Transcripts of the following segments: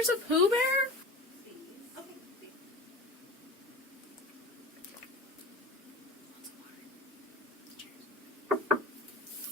there's a Pooh Bear?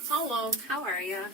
Hello. How are you?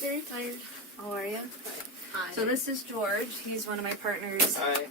Very tired. How are you? Hi. So this is George. He's one of my partners. Hi.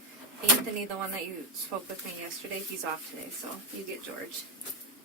Anthony, the one that you spoke with me yesterday, he's off today, so you get George.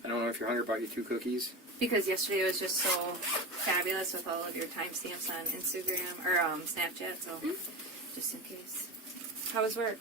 I don't know if you're hungry about your 2 cookies. Because yesterday was just so fabulous with all of your timestamps on Instagram, or Snapchat, so just in case. How was work?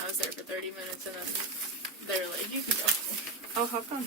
I was there for 30 minutes and then they're like, you can go. Oh, how come?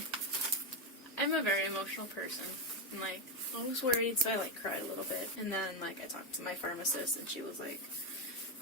I'm a very emotional person. And, like, I was worried, so I, like, cried a little bit. And then, like, I talked to my pharmacist, and she was like,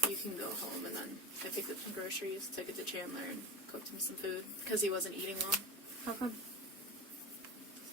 you can go home. And then I picked up some groceries, took it to Chandler, and cooked him some food. Because he wasn't eating well. How come?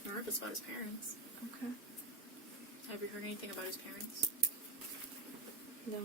He's nervous about his parents. Okay. Have you heard anything about his parents? No,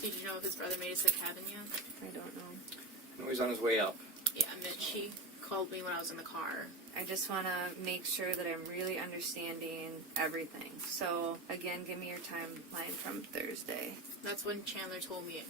Did you know if his brother made it to the cabin yet? I don't know. I know he's on his way up. Yeah, Mitch, he called me when I was in the car. I just want to make sure that I'm really understanding everything. So, again, give me your timeline from Thursday. That's when Chandler told me,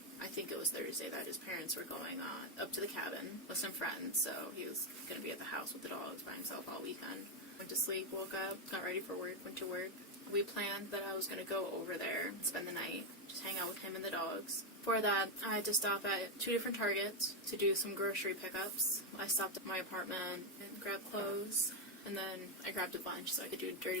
I think it was Thursday, that his parents were going up to the cabin with some friends, so he was going to be at the house with the dogs by himself all weekend. Went to sleep, woke up, got ready for work, went to work. We planned that I was going to go over there and spend the night, just hang out with him and the dogs. For that, I had to stop at 2 different Targets to do some grocery pickups. I stopped at my apartment and grabbed clothes, and then I grabbed a bunch so I could do dirty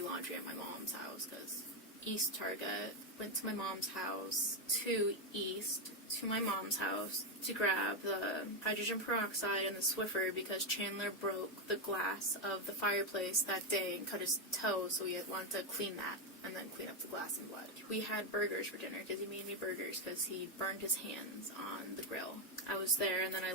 laundry at my mom's house, because East Target, went to my mom's house, to East, to my mom's house, to grab the hydrogen peroxide and the Swiffer because Chandler broke the glass of the fireplace that day and cut his toe, so we wanted to clean that and then clean up the glass and blood. We had burgers for dinner because he made me burgers because he burned his hands on the grill. I was there, and then I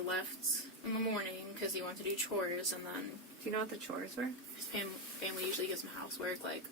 left in the morning because he wanted to do chores, and then Do you know what the chores were? his family usually gives him housework, like,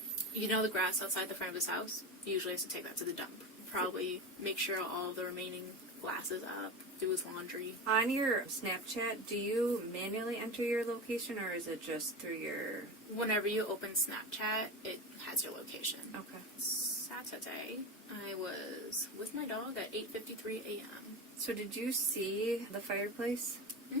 you know the grass outside the front of his house? He usually has to take that to the dump. Probably make sure all of the remaining glass is up, do his laundry. On your Snapchat, do you manually enter your location, or is it just through your... Whenever you open Snapchat, it has your location. Okay. Saturday, I was with my dog at 8:53 a.m. So did you see the fireplace? Hmm?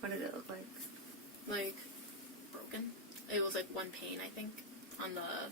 What did it look like? Like, broken. It was like one pane, I think, on the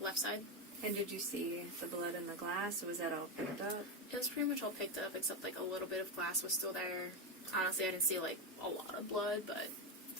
left side. And did you see the blood in the glass, or was that all picked up? It was pretty much all picked up, except like a little bit of glass was still there. Honestly, I didn't see like a lot of blood, but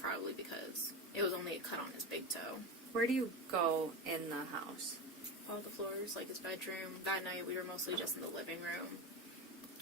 probably because it was only a cut on his big toe. Where do you go in the house? All the floors, like his bedroom. That night we were mostly just in the living room.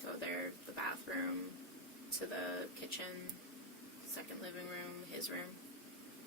Go there, the bathroom, to the kitchen, second living room, his room.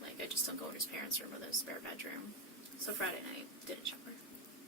Like, I just don't go in his parents' room or the spare bedroom. So Friday night, did a shower.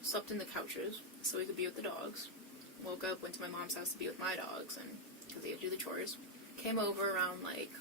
Slept in the couches so we could be with the dogs. Woke up, went to my mom's house to be with my dogs, and because he had to do the chores. Came over around like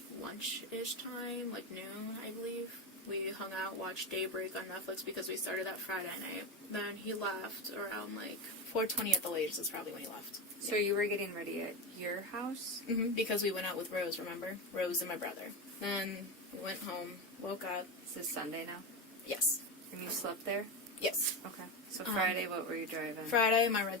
lunch-ish time, like noon, I believe. We hung out, watched Daybreak on Netflix because we started that Friday night. Then he left around like 4:20 at the latest is probably when he left. So you were getting ready at your house? Mm-hmm. Because we went out with Rose, remember? Rose and my brother. Then we went home, woke up. Is this Sunday now? Yes. And you slept there? Yes. Okay. So Friday, what were you driving? Friday, my red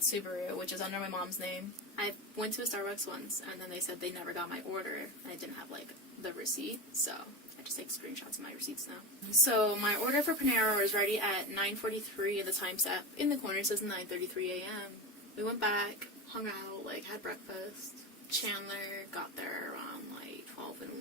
Subaru, which is under my mom's name. I went to a Starbucks once, and then they said they never got my order, and I didn't have, like, the receipt, so I just take screenshots of my receipts now. So my order for Panera was ready at 9:43, the time set. In the corner says 9:33 a.m. We went back, hung out, like, had breakfast. Chandler got there around, like, 12 and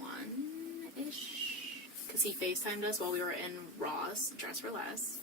1-ish, because he FaceTimed us while we were in Ross, Dress for Less.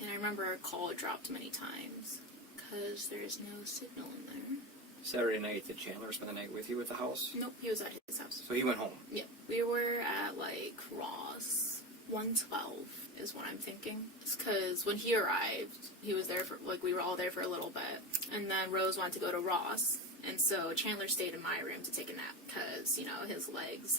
And I remember our call dropped many times because there's no signal in there. Saturday night, did Chandler spend the night with you at the house? Nope, he was at his house. So he went home? Yep. We were at, like, Ross. 112 is what I'm thinking. It's because when he arrived, he was there for, like, we were all there for a little bit. And then Rose wanted to go to Ross. And so Chandler stayed in my room to take a nap because, you know, his legs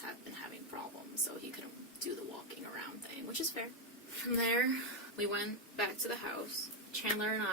have been having problems. So he couldn't do the walking around thing, which is fair. From there, we went back to the house. Chandler and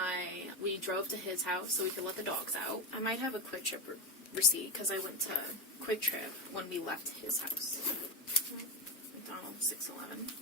we drove to his house so we could let the dogs out. I might have a Quick Trip receipt because I went to Quick Trip when we left his house. McDonald's, 611.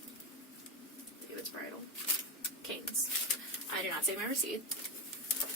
David's Bridal. Cane's. I did not save my receipt.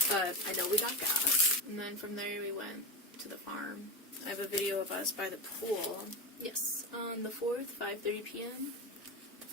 But I know we got gas. And then from there we went to the farm. I have a video of us by the pool. Yes, on the 4th, 5:30 p.m.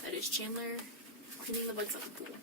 That is Chandler cleaning the bugs out of the pool.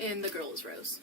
And the girl is Rose.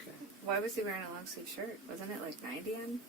Okay. Why was he wearing a long sleeve shirt? Wasn't it like 90 on?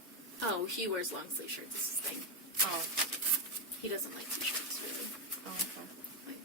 Oh, he wears long sleeve shirts. This is his thing. Oh. He doesn't like t-shirts, really. Oh, okay. Like,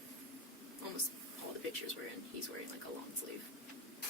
almost all the pictures we're in, he's wearing like a long sleeve.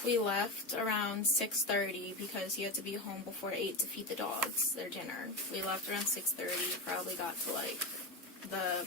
We left around 6:30 because he had to be home before 8 to feed the dogs their dinner. We left around 6:30, probably got to like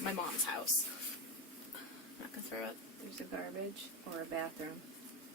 my mom's house. I'm not gonna throw up. There's a garbage or a bathroom.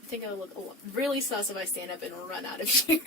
I think I would look really sus if I stand up and run out of here.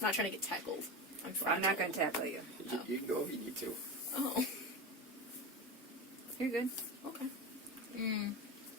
Not trying to get tackled. I'm not going to tackle you. You can go if you need to. Oh. You're good. Okay.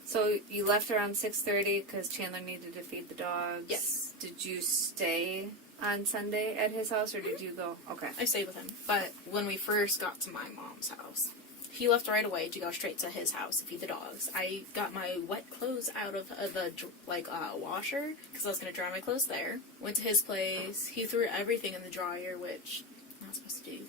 So you left around 6:30 because Chandler needed to feed the dogs. Yes. Did you stay on Sunday at his house or did you go? Okay. I stayed with him. But when we first got to my mom's house, he left right away to go straight to his house to feed the dogs. I got my wet clothes out of the washer because I was going to dry my clothes there. Went to his place. He threw everything in the dryer, which I'm not supposed to do.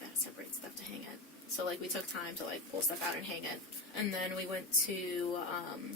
That separate stuff to hang it. So we took time to pull stuff out and hang it. And then we went to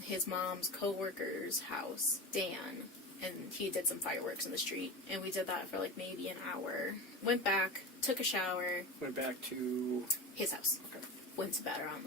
his mom's co-worker's house, Dan, and he did some fireworks in the street. And we did that for maybe an hour. Went back, took a shower. Went back to His house. Okay. Went to bed around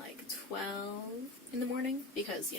12 in the morning because,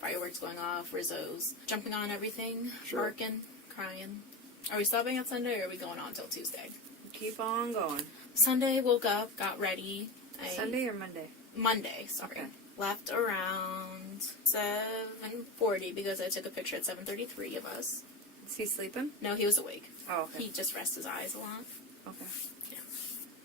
fireworks going off, Rizzo's jumping on everything, Sure. barking, crying. Are we stopping on Sunday or are we going on till Tuesday? Keep on going. Sunday, woke up, got ready. Sunday or Monday? Monday, sorry. Okay. Left around 7:40 because I took a picture at 7:33 of us. Is he sleeping? No, he was awake. Oh, okay. He just rests his eyes a lot. Okay. Yeah.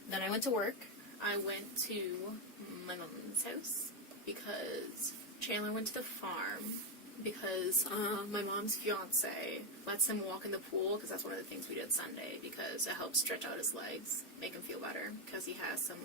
Then I went to work. I went to my mom's house because Chandler went to the farm because my mom's fiance lets him walk in the pool because that's one of the things we did Sunday because it helps stretch out his legs, make him feel better because he has some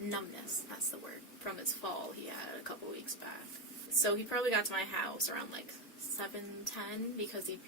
numbness, that's the word, from his fall he had a couple weeks back. So he probably got to my house around 7:10 because he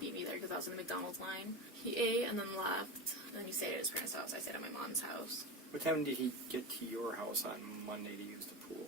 beat me there because I was in the McDonald's line. He ate and then left. Then he stayed at his parents' house. I stayed at my mom's house. What time did he get to your house on Monday to use the pool?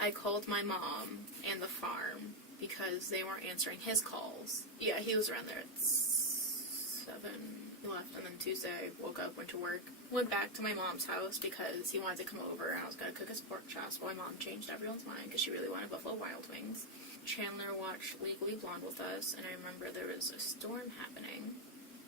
I called my mom and the farm because they weren't answering his calls. Yeah, he was around there at 7. He left, and then Tuesday, woke up, went to work. Went back to my mom's house because he wanted to come over, and I was going to cook his pork chops. Well, my mom changed everyone's mind because she really wanted Buffalo Wild Wings. Chandler watched Legally Blonde with us, and I remember there was a storm happening.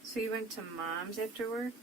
So you went to Mom's after work?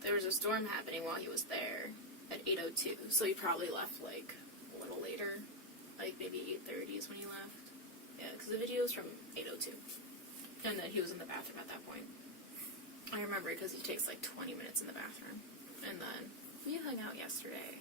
There was a storm happening while he was there at 8:02, so he probably left a little later, maybe 8:30 is when he left. Yeah, because the video is from 8:02, and then he was in the bathroom at that point. I remember because he takes 20 minutes in the bathroom, and then we hung out yesterday.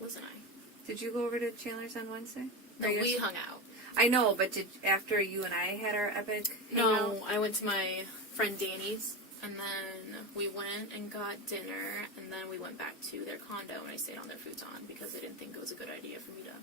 Liz and I. Did you go over to Chandler's on Wednesday? No, we hung out. I know, but after you and I had our epic hangout? No, I went to my friend Danny's. And then we went and got dinner, and then we went back to their condo, and I stayed on their futon because they didn't think it was a good idea for me to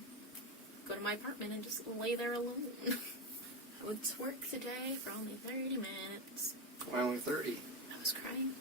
go to my apartment and just lay there alone. I went to work today for only 30 minutes. Why only 30? I was crying.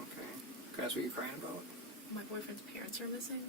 Okay. Can I ask what you're crying about? My boyfriend's parents are missing.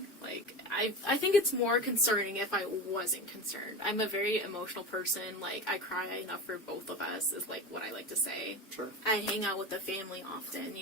I think it's more concerning if I wasn't concerned. I'm a very emotional person. I cry enough for both of us is what I like to say. Sure. I hang out with the family often,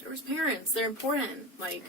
There was parents. They're important. I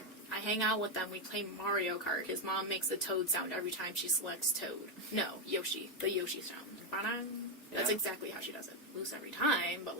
hang out with them. We play Mario Kart. His mom makes the Toad sound every time she selects Toad. No, Yoshi. The Yoshi sound. Ba-dang. That's exactly how she does it. Loose every time, but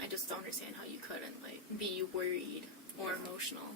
I just don't understand how you couldn't be worried or emotional.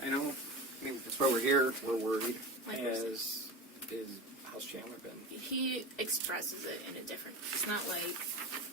I know. I mean, that's why we're here. We're worried. How's Chandler been? He expresses it in a different... He's not,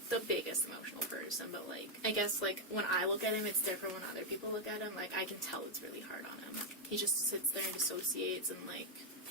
the biggest emotional person, but, I guess, when I look at him, it's different when other people look at him. I can tell it's really hard on him. He just sits there and dissociates and,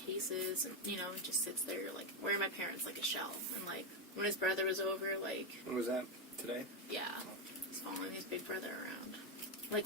paces and, just sits there, wearing my parents like a shell. And, when his brother was over, When was that? Today? Yeah. He's following his big brother around.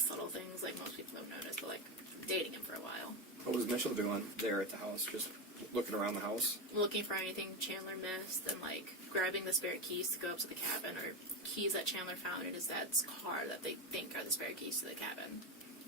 Subtle things, most people have noticed, but, dating him for a while. What was Mitchell doing there at the house? Just looking around the house. looking for anything Chandler missed, and like grabbing the spare keys to go up to the cabin, or keys that Chandler found in his dad's car that they think are the spare keys to the cabin.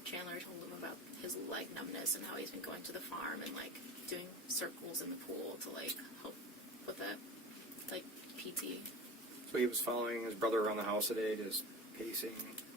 Chandler told him about his leg numbness and how he's been going to the farm and like doing circles in the pool to like help with that, like PT. So he was following his brother around the house today, just pacing,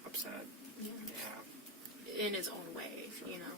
upset. Yeah. Yeah. In his own way, you know,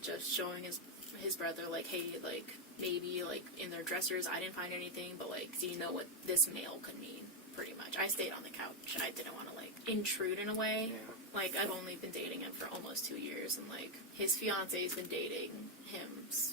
just showing his brother like, hey, like maybe like in their dressers I didn't find anything, but like, do you know what this mail could mean? Pretty much. I stayed on the couch. I didn't want to like intrude in a way. Yeah. Like I've only been dating him for almost 2 years, and like his fiance's been dating him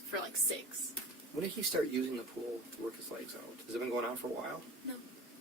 for like 6. When did he start using the pool to work his legs out? Has it been going on for a while? No,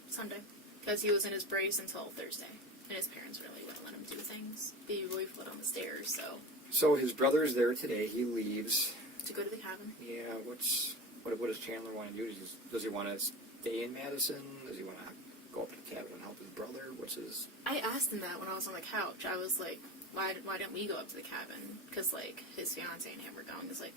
Sunday, because he was in his brace until Thursday, and his parents really wouldn't let him do things. Baby boy fled on the stairs, so So his brother's there today. He leaves. to go to the cabin. Yeah. What does Chandler want to do? Does he want to stay in Madison? Does he want to go up to the cabin and help his brother? What's his? I asked him that when I was on the couch. I was like, why didn't we go up to the cabin? Because, like, his fiance and him were going. He's like,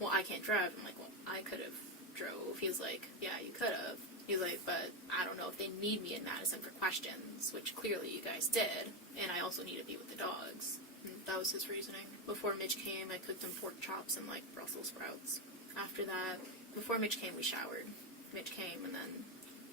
well, I can't drive. I'm like, well, I could have drove. He's like, yeah, you could have. He's like, but I don't know if they need me in Madison for questions, which clearly you guys did. And I also need to be with the dogs. And that was his reasoning. Before Mitch came, I cooked him pork chops and, like, Brussels sprouts. After that, before Mitch came, we showered. Mitch came, and then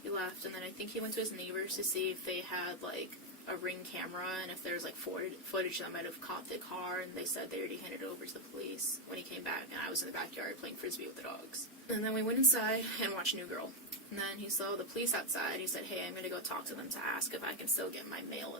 he left, and then I think he went to his neighbors to see if they had, like, a Ring camera, and if there's, like, footage that might have caught the car, and they said they already handed it over to the police when he came back, and I was in the backyard playing Frisbee with the dogs. And then we went inside and watched New Girl. And then he saw the police outside. He said, hey, I'm going to go talk to them to ask if I can still get my mail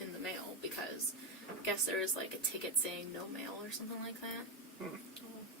in the mail, because I guess there was, like, a ticket saying no mail or something like that. Hmm.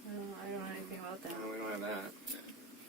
I don't know anything about that. No, we don't have that.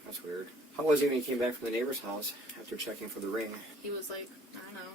That's weird. How was he when he came back from the neighbor's house after checking for the ring? He was like, I don't know,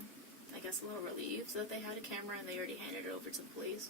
I guess a little relieved that they had a camera and they already handed it over to the police.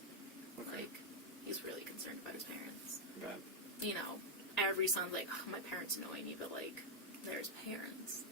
Okay. Like, he's really concerned about his parents. Bad. You know, every son's like, oh, my parents annoy me, but like, there's parents.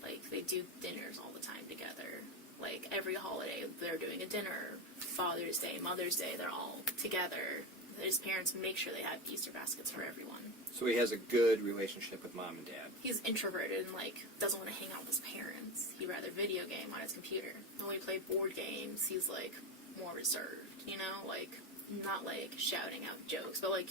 Like, they do dinners all the time together. Like, every holiday, they're doing a dinner. Father's Day, Mother's Day, they're all together. His parents make sure they have Easter baskets for everyone. So he has a good relationship with mom and dad. He's introverted and, like, doesn't want to hang out with his parents. He'd rather video game on his computer. When we play board games, he's, like, more reserved, you know? Like, not, like, shouting out jokes, but, like,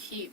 he,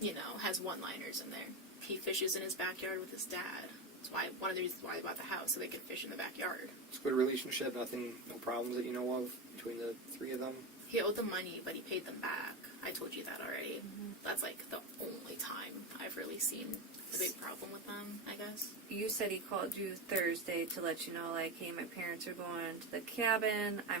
you know, has one-liners in there. He fishes in his backyard with his dad. That's why, one of the reasons why they bought the house, so they could fish in the backyard. It's a good relationship, no problems that you know of between the three of them? He owed them money, but he paid them back. I told you that already. Mm-hmm. That's, like, the only time I've really seen a big problem with them, I guess. You said he called you Thursday to let you know, like, hey, my parents are going to the cabin. I'm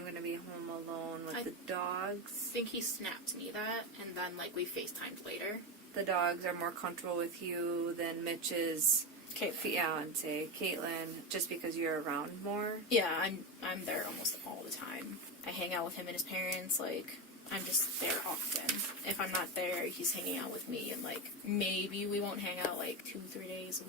going to be home alone with the dogs. I think he snapped me that, and then, like, we FaceTimed later. The dogs are more comfortable with you than Mitch's fiance, Caitlin, just because you're around more? Yeah, I'm there almost all the time. I hang out with him and his parents, like, I'm just there often. If I'm not there, he's hanging out with me, and, like, maybe we won't hang out, like, 2-3 days a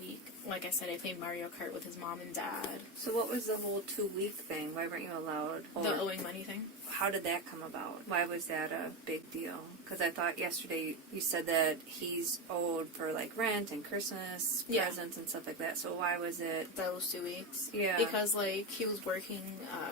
week. Like I said, I played Mario Kart with his mom and dad. So what was the whole 2-week thing? Why weren't you allowed? The owing money thing? How did that come about? Why was that a big deal? Because I thought yesterday you said that he's owed for, like, rent and Christmas presents and stuff like that. So why was it those 2 weeks? Yeah. Because, like, he was working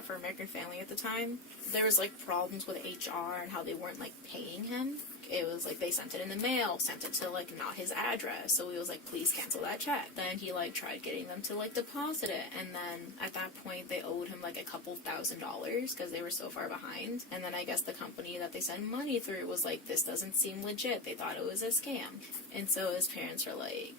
for American Family at the time. There was, like, problems with HR and how they weren't, like, paying him. It was, like, they sent it in the mail, sent it to, like, not his address. So he was like, please cancel that check. Then he, like, tried getting them to, like, deposit it. And then at that point, they owed him, like, a couple $1,000s because they were so far behind. And then I guess the company that they sent money through was like, this doesn't seem legit. They thought it was a scam. And so his parents were like,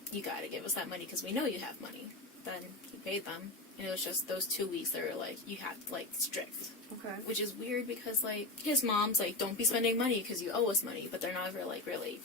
you gotta give us that money because we know you have money. Then he paid them. And it was just those 2 weeks they were like, you have to, like, strict. Okay. Which is weird because, like, his mom's like, don't be spending money because you owe us money. But they're not like, really.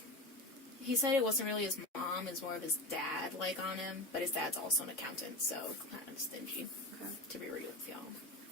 He said it wasn't really his mom, it was more of his dad, like, on him. But his dad's also an accountant, so kind of stingy, to be real with y'all.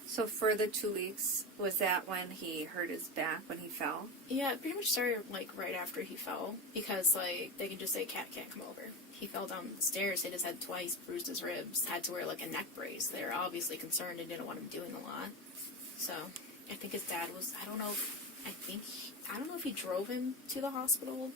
So for the 2 weeks, was that when he hurt his back when he fell? Yeah, it pretty much started, like, right after he fell. Because, like, they can just say, Cat can't come over. He fell down the stairs, hit his head twice, bruised his ribs, had to wear, like, a neck brace. They were obviously concerned and didn't want him doing a lot. So, I think his dad was, I don't know if he drove him to the hospital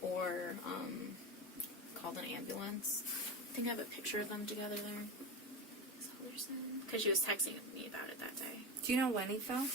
or, called an ambulance. I think I have a picture of them together there. Because she was texting me about it that day. Do you know when he fell?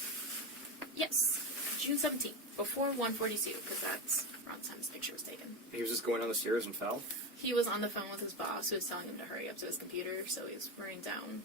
Yes, June 17th, before 1:42, because that's around the time this picture was taken. He was just going down the stairs and fell? He was on the phone with his boss, who was telling him to hurry up to his computer, so he was running down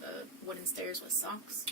the wooden stairs with socks.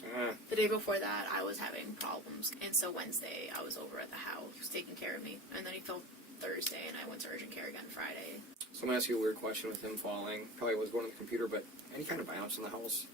The day before that, I was having problems, and so Wednesday, I was over at the house. He was taking care of me, and then he fell Thursday, and I went to urgent care again Friday. So I'm going to ask you a weird question with him falling. Probably was going to the computer, but any kind of violence in the house?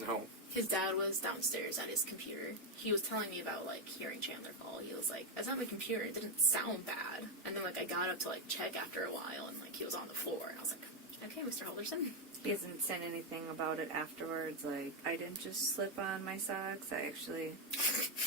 No. His dad was downstairs at his computer. He was telling me about, like, hearing Chandler fall. He was like, that's not my computer. It didn't sound bad. And then, like, I got up to, like, check after a while, and, like, he was on the floor. And I was like, okay, Mr. Halderson. He hasn't said anything about it afterwards, like, I didn't just slip on my socks, I actually...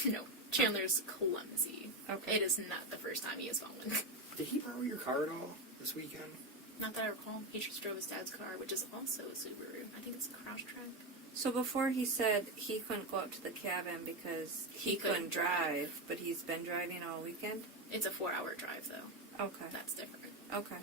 No. Chandler's clumsy. Okay. It is not the first time he has fallen. Did he borrow your car at all this weekend? Not that I recall. He just drove his dad's car, which is also a Subaru. I think it's a Crosstrek. So before he said he couldn't go up to the cabin because he couldn't drive, but he's been driving all weekend? It's a 4-hour drive, though. Okay. That's different. Okay.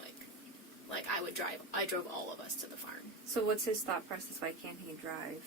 Like I drove all of us to the farm. So what's his thought process? Why can't he drive?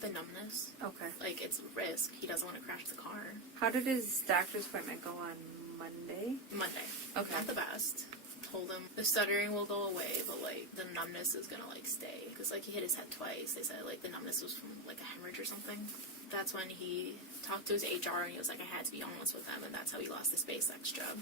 The numbness. Okay. Like, it's a risk. He doesn't want to crash the car. How did his doctor's appointment go on Monday? Monday. Okay. Not the best. Told him the stuttering will go away, but, like, the numbness is gonna, like, stay. Because, like, he hit his head twice. They said, like, the numbness was from, like, a hemorrhage or something. That's when he talked to his HR, and he was like, I had to be honest with them, and that's how he lost the SpaceX job.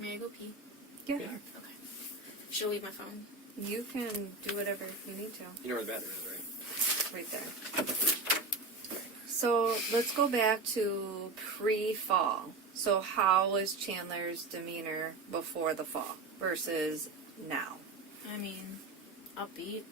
May I go pee? Yeah. Okay. Should I leave my phone? You can do whatever you need to. You know where the bathroom is, right? Right there. So let's go back to pre-fall. So how was Chandler's demeanor before the fall versus now? I mean, upbeat,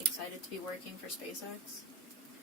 excited to be working for SpaceX.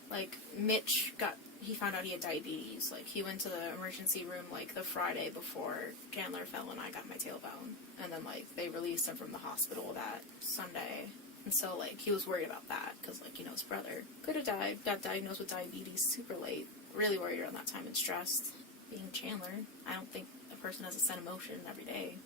Like, Mitch he found out he had diabetes. Like, he went to the emergency room, like, the Friday before Chandler fell and I got my tailbone. And then, like, they released him from the hospital that Sunday. And so, like, he was worried about that because, like, you know, his brother could have died, got diagnosed with diabetes super late. Really worried around that time and stressed. Being Chandler, I don't think a person has a set emotion every day.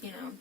You know,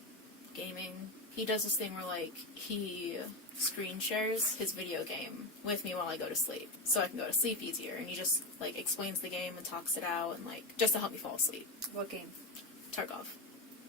gaming. He does this thing where, like, he screen shares his video game with me while I go to sleep, so I can go to sleep easier, and he just, like, explains the game and talks it out, and, like, just to help me fall asleep. What game? Tarkov.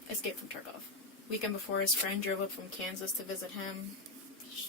Escape from Tarkov. Weekend before, his friend drove up from Kansas to visit him.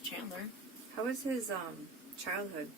Chandler. How was his childhood?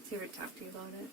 Has he ever talked to you about it?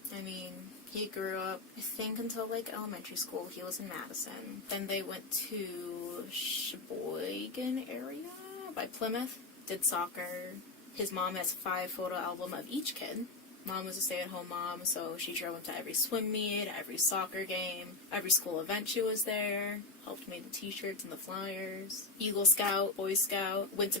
I mean, he grew up, I think, until, like, elementary school. He was in Madison. Then they went to Sheboygan area by Plymouth. Did soccer. His mom has 5-photo album of each kid. Mom was a stay-at-home mom, so she drove him to every swim meet, every soccer game, every school event she was there. Helped make the t-shirts and the flyers. Eagle Scout, Boy Scout. Went to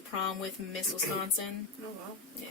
prom with Miss Wisconsin. Oh, wow. Yeah.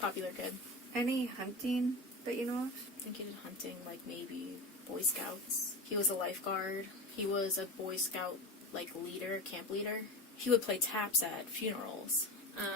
Popular kid. Any hunting that you know of? I think he did hunting, like, maybe Boy Scouts. He was a lifeguard. He was a Boy Scout, like, leader, camp leader. He would play taps at funerals.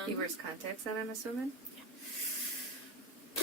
He wears contacts on, I'm assuming? I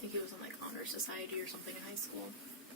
think he was in, like, honor society or something in high school.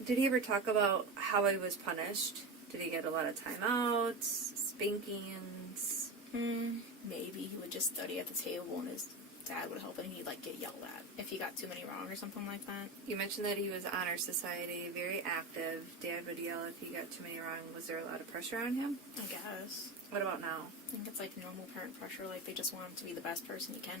Did he ever talk about how he was punished? Did he get a lot of timeouts, spankings? Maybe he would just study at the table and his dad would help and he'd, like, get yelled at if he got too many wrong or something like that. You mentioned that he was honor society, very active. Dad would yell if he got too many wrong. Was there a lot of pressure on him? I guess. What about now? I think it's, like, normal parent pressure. Like, they just want him to be the best person he can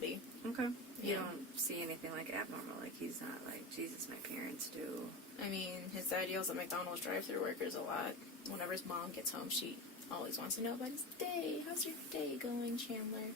be. Okay. You Yeah. don't see anything, like, abnormal. Like, he's not like, Jesus, my parents do. I mean, his dad yells at McDonald's drive-thru workers a lot. Whenever his mom gets home, she always wants to know about his day. How's your day going, Chandler?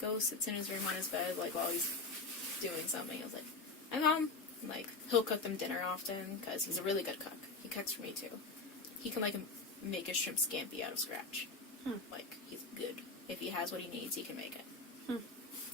Goes, sits in his room on his bed, like, while he's doing something. I was like, hi, Mom. And, like, he'll cook them dinner often, because he's a really good cook. He cooks for me, too. He can, like, make a shrimp scampi out of scratch. Like, he's good. If he has what he needs, he can make it.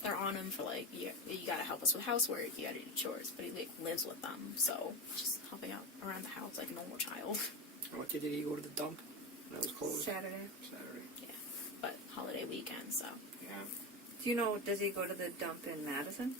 They're on him for, like, you gotta help us with housework, you gotta do chores, but he, like, lives with them, so just helping out around the house like a normal child. What day did he go to the dump? When it was closed? Saturday. Yeah. But holiday weekend, so. Yeah. Do you know, does he go to the dump in Madison?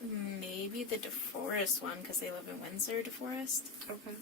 Maybe the DeForest one, because they live in Windsor, DeForest. Okay.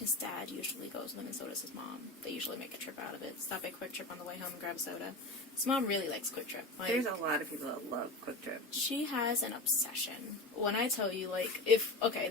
his dad usually goes with him, and so does his mom. They usually make a trip out of it. Stop at Quick Trip on the way home and grab a soda. His mom really likes Quick Trip. Like, There's a lot of people that love Quick Trip. she has an obsession. When I tell you, like,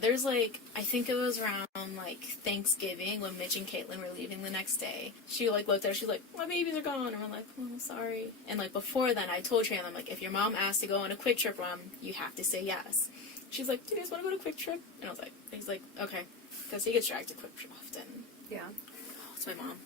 there's, like, I think it was around, like, Thanksgiving when Mitch and Caitlin were leaving the next day. She, like, looked at her, she's like, my babies are gone. And we're like, oh, sorry. And, like, before then, I told Chandler, I'm like, if your mom asks to go on a Quick Trip, Mom, you have to say yes. She's like, do you guys want to go to Quick Trip? And I was like, he's like, okay. Because he gets dragged to Quick Trip often. Yeah. Oh, it's my mom.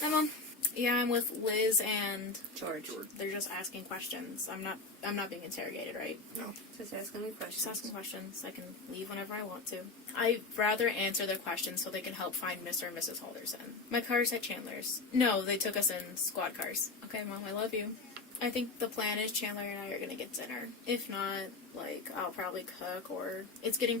Hi, Mom. Yeah, I'm with Liz and George. they're just asking questions. I'm not being interrogated, right? No. Just asking me questions. Just asking questions. I can leave whenever I want to. I'd rather answer their questions so they can help find Mr. and Mrs. Halderson. My car's at Chandler's. No, they took us in squad cars. Okay, Mom, I love you. I think the plan is Chandler and I are going to get dinner. If not, like, I'll probably cook, or it's getting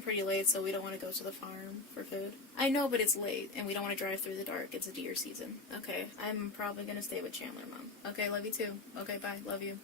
pretty late, so we don't want to go to the farm for food. I know, but it's late, and we don't want to drive through the dark. It's a deer season. Okay, I'm probably going to stay with Chandler, Mom. Okay, love you too. Okay, bye. Love you.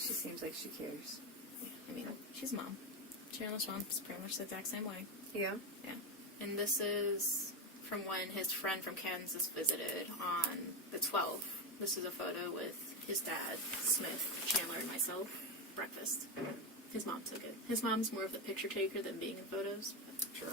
She seems like she cares. Yeah, I mean, she's mom. Chandler's mom is pretty much the exact same way. Yeah. Yeah. And this is from when his friend from Kansas visited on the 12th. This is a photo with his dad, Smith, Chandler, and myself. Breakfast. His mom took it. His mom's more of the picture taker than being in photos. Sure.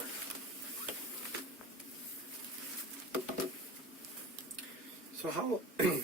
So how,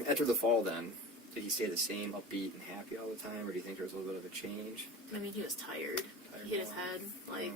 after the fall then, did he stay the same, upbeat and happy all the time, or do you think there was a little bit of a change? I mean, he was tired. He hit his head, like,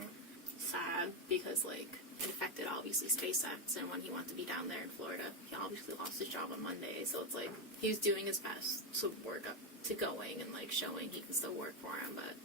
sad, because, like, it affected, obviously, SpaceX, and when he wanted to be down there in Florida, he obviously lost his job on Monday, so it's like, he was doing his best to work up to going and, like, showing he can still work for him, but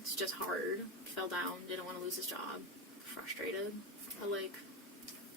it's just hard. Fell down, didn't want to lose his job, frustrated, but, like,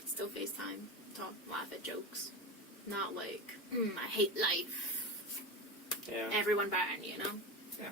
still FaceTime, talk, laugh at jokes. Not like, I hate life. Yeah. Everyone bad, you know? Yeah.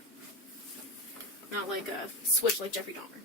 Not like a switch like Jeffrey Dahmer.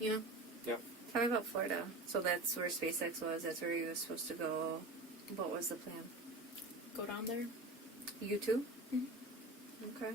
You know? Yep. Tell me about Florida. So that's where SpaceX was. That's where he was supposed to go. What was the plan? Go down there. You too? Mm-hmm. Okay.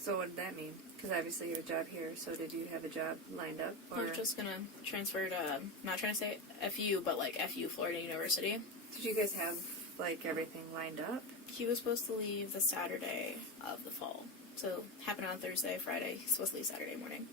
So what did that mean? Because obviously you have a job here. So did you have a job lined up? Or? I'm just gonna transfer to, I'm not trying to say FU, but like FU, Florida University. Did you guys have, like, everything lined up? He was supposed to leave the Saturday of the fall. So, happened on Thursday, Friday. He's supposed to leave Saturday morning.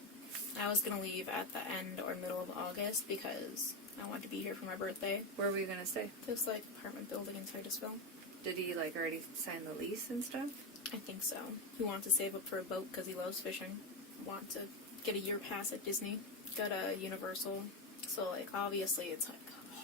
I was going to leave at the end or middle of August because I wanted to be here for my birthday. Where were you going to stay? This, like, apartment building in Titusville. Did he, like, already sign the lease and stuff? I think so. He wanted to save up for a boat because he loves fishing. Want to get a year pass at Disney. Go to Universal. So, like, obviously it's, like,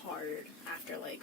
hard after, like,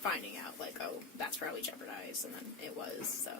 finding out, like, oh, that's probably jeopardized, and then it was, so.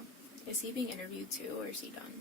Is he being interviewed too, or is he done?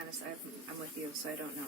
Honestly, I'm with you, so I don't know.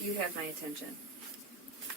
You have my attention.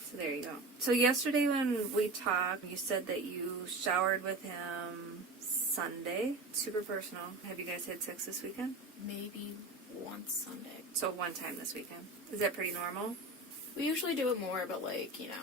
So there you go. So yesterday when we talked, you said that you showered with him Sunday. Super personal. Have you guys had sex this weekend? Maybe once Sunday. So one time this weekend. Is that pretty normal? We usually do it more, but, like, you know,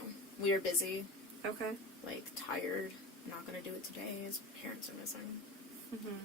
we were busy, Okay. like, tired. Not gonna do it today. His parents are missing. Mm-hmm.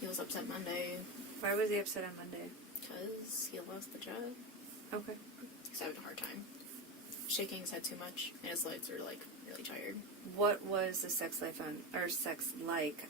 He was upset Monday Why was he upset on Monday? because he lost the job. Okay. He's having a hard time. Shaking his head too much, and his legs are, like, really tired. What was the sex like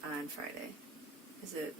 on Friday? Is it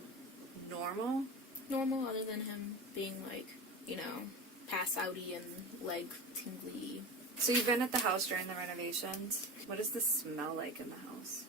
normal? Normal, other than him being, like, you know, pass-outy and leg tingly. So you've been at the house during the renovations. What does the smell like in the house?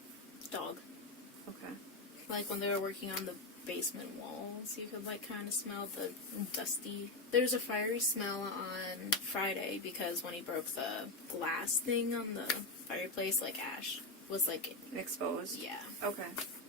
Dog. Okay. Like, when they were working on the basement walls, you could, like, kind of smell the dusty. There's a fiery smell on Friday because when he broke the glass thing on the fireplace, like, ash was, like, Exposed? yeah, Okay.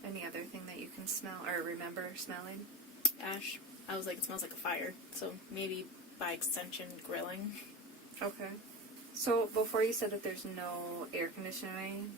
Any other thing that you can smell or remember smelling? ash. I was like, it smells like a fire, so maybe by extension, grilling. Okay. So before you said that there's no air conditioning,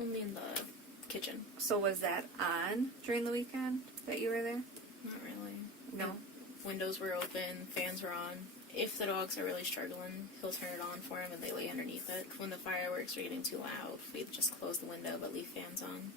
Only in the kitchen. so was that on during the weekend that you were there? Not really. No. Windows were open, fans were on. If the dogs are really struggling, he'll turn it on for them and they lay underneath it. When the fireworks are getting too loud, we'd just close the window but leave fans on.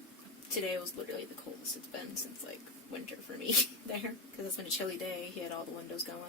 Today was literally the coldest it's been since, like, winter for me there. Because it's been a chilly day. He had all the windows going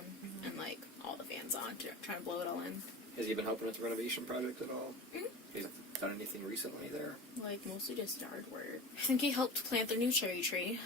and, like, all the fans on, trying to blow it all in. Has he been helping with the renovation project at all? Mhm. He's done anything recently there? Like, mostly just yard work. I think he helped plant their new cherry tree.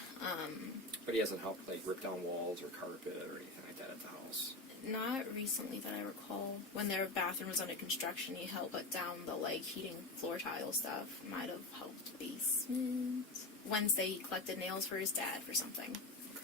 But he hasn't helped, like, rip down walls or carpet or anything like that at the house? Not recently that I recall. When their bathroom was under construction, he helped put down the, like, heating floor tile stuff. Might have helped basement. Wednesday, he collected nails for his dad for something.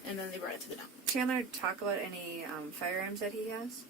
And then they brought it to the dump. Chandler, talk about any firearms that he has?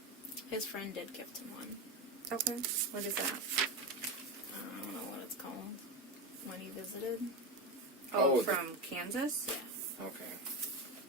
His friend did gift him one. Okay. What is that? I don't know what it's called. When he visited. Oh, Oh, from Kansas? Yeah. Okay.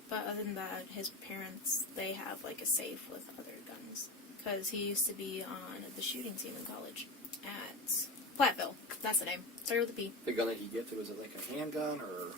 But other than that, his parents, they have, like, a safe with other guns. Because he used to be on the shooting team in college at Platteville. That's the name. Started with a P. The gun that he gifted, was it like a handgun or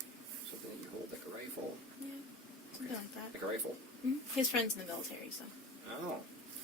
something that you hold, like a rifle? Yeah, something like that. Like a rifle? His friend's in the military, so. Oh.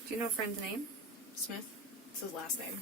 Do you know a friend's name? Smith. It's his last name.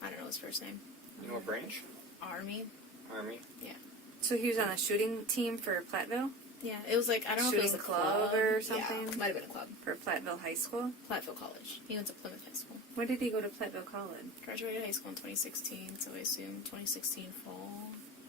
I don't know his first name. You know what branch? Army. Army? Yeah. So he was on a shooting team for Platteville? Yeah, it was like, I don't know if it was a Shooting club club or something? Yeah, might have been a club. For Platteville High School? Platteville College. He went to Plymouth High School. When did he go to Platteville College? Graduated high school in 2016, so I assume 2016 fall.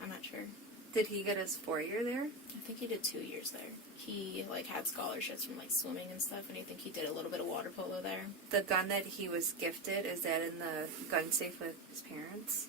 I'm not sure. Did he get his 4-year there? I think he did 2 years there. He, like, had scholarships from, like, swimming and stuff, and I think he did a little bit of water polo there. The gun that he was gifted, is that in the gun safe with his parents?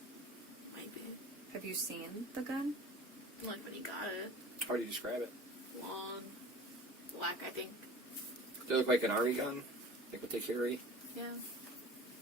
Might be. Have you seen the gun? Like, when he got it. How do you describe it? Long. Black, I think. Does it look like an army gun? Like what they carry? Yeah.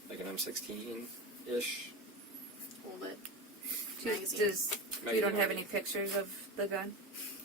Like an M16-ish? Hold it. Do- Magazine. You don't have any pictures of the gun?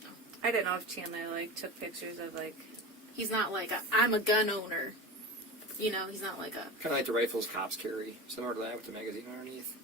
No. I didn't know if Chandler, like, took pictures of, like... He's not like I'm a gun owner. You know, he's not like a, Kind of like the rifles cops carry. Similar to that with the magazine underneath?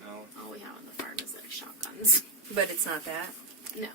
No? all we have on the farm is, like, shotguns. But it's not that? No.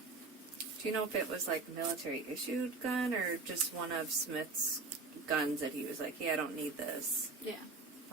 Do you know if it was, like, a military-issued gun or just one of Smith's guns that he was like, yeah, I don't need this? Yeah.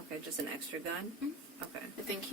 Okay, just an extra gun? Mhm. Okay. I think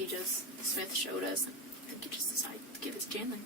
Smith showed us. I think he just decided to give it to Chandler.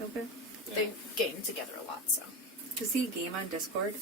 Okay. Yeah. They game together a lot, so. Does he game on Discord?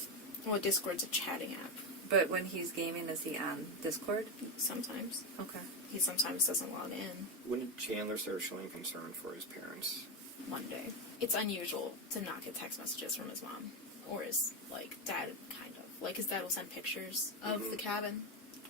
Well, Discord's a chatting app. But when he's gaming, is he on Discord? Sometimes. Okay. He sometimes doesn't log in. When did Chandler start showing concern for his parents? Monday. It's unusual to not get text messages from his mom. Or his, like, dad, kind of. Like, his dad will send pictures of the cabin.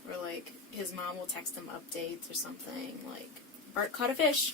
Or, like, his mom will text him updates or something. Like, Bart caught a fish.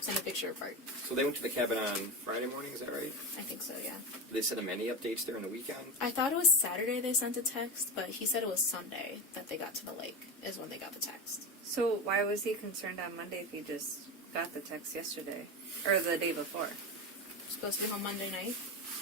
Send a picture of Bart. So they went to the cabin on Friday morning, is that right? I think so, yeah. Did they send him any updates during the weekend? I thought it was Saturday they sent a text, but he said it was Sunday that they got to the lake, is when they got the text. So why was he concerned on Monday if he just got the text yesterday? Or the day before? Supposed to be home Monday night.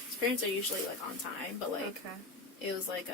His parents are usually, like, on time, but, like, Okay. it was like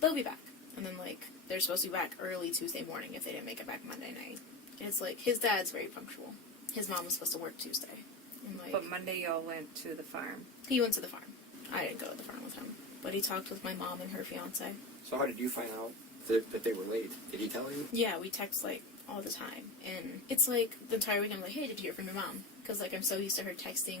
they'll be back. And then, like, they're supposed to be back early Tuesday morning if they didn't make it back Monday night. And it's like, his dad's very punctual. His mom was supposed to work Tuesday. And, like, But Monday y'all went to the farm. he went to the farm. I didn't go to the farm with him. But he talked with my mom and her fiance. So how did you find out that they were late? Did he tell you? Yeah, we text, like, all the time. And it's like, the entire weekend I'm like, hey, did you hear from your mom? Because, like, I'm so used to her texting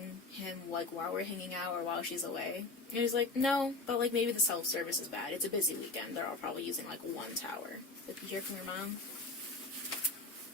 him, like, while we're hanging out or while she's away. And he's like, no, but, like, maybe the self-service is bad. It's a busy weekend. They're all probably using, like, one tower. Did you hear from your mom?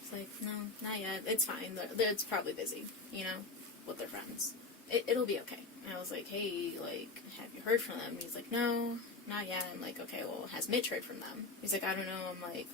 It's like, no, not yet. It's fine. It's probably busy, you know, with their friends. It'll be okay. And I was like, hey, like, have you heard from them? And he's like, no, not yet. I'm like, okay, well, has Mitch heard from them? He's like, I don't know. I'm like,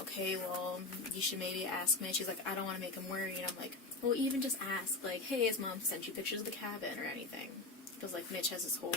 okay, well, you should maybe ask Mitch. He's like, I don't want to make him worry. And I'm like, well, even just ask, like, hey, his mom sent you pictures of the cabin or anything. Because, like, Mitch has this whole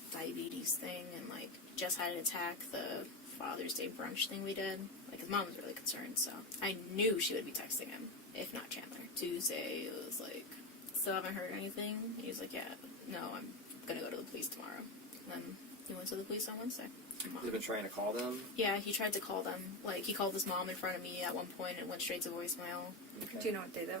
diabetes thing and, like, just had an attack the Father's Day brunch thing we did. Like, his mom was really concerned, so I knew she would be texting him, if not Chandler. Tuesday, it was like, still haven't heard anything? He was like, yeah, no, I'm gonna go to the police tomorrow. And then he went to the police on Wednesday. Has he been trying to call them? Yeah, he tried to call them. Like, he called his mom in front of me at one point and it went straight to voicemail. Okay. Do you know what day that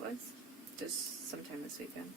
was? Just sometime this weekend.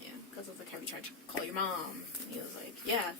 Yeah, because I was like, have you tried to call your mom? And he was like, yeah.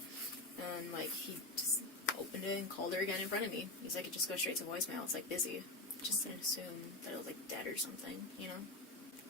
And, like, he just opened it and called her again in front of me. He's like, it just goes straight to voicemail. It's, like, busy. Just didn't assume that it was, like, dead or something, you know?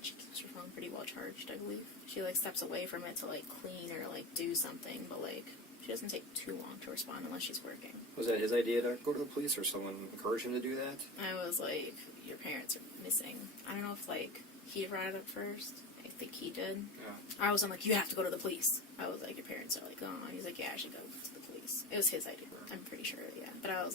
She keeps her phone pretty well charged, I believe. She, like, steps away from it to, like, clean or, like, do something, but, like, She doesn't take too long to respond unless she's working. Was that his idea to go to the police, or someone encouraged him to do that? I was like, your parents are missing. I don't know if, like, he brought it up first. I think he did. Yeah. I wasn't like, you have to go to the police. I was like, your parents are like, oh. He's like, yeah, I should go to the police. It was his idea. I'm pretty sure, yeah. But I was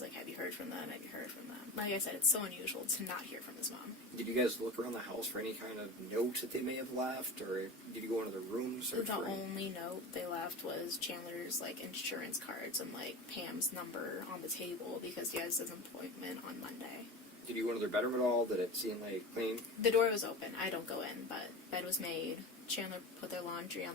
like, have you heard from them? Have you heard from them? Like I said, it's so unusual to not hear from his mom. Did you guys look around the house for any kind of note that they may have left, or did you go into the rooms? The only note they left was Chandler's, like, insurance cards and, like, Pam's number on the table because he has his appointment on Monday. Did you go into their bedroom at all? Did it seem like clean? The door was open. I don't go in, but bed was made. Chandler put their laundry on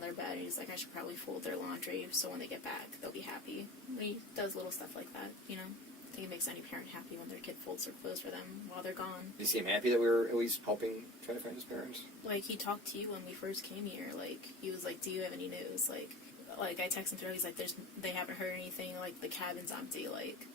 their bed. He's like, I should probably fold their laundry so when they get back, they'll be happy. He does little stuff like that, you know? I think it makes any parent happy when their kid folds their clothes for them while they're gone. Did you seem happy that we were at least helping try to find his parents? Like, he talked to you when we first came here. Like, he was like, do you have any news? Like I texted him through. He's like, they haven't heard anything. Like, the cabin's empty. Like,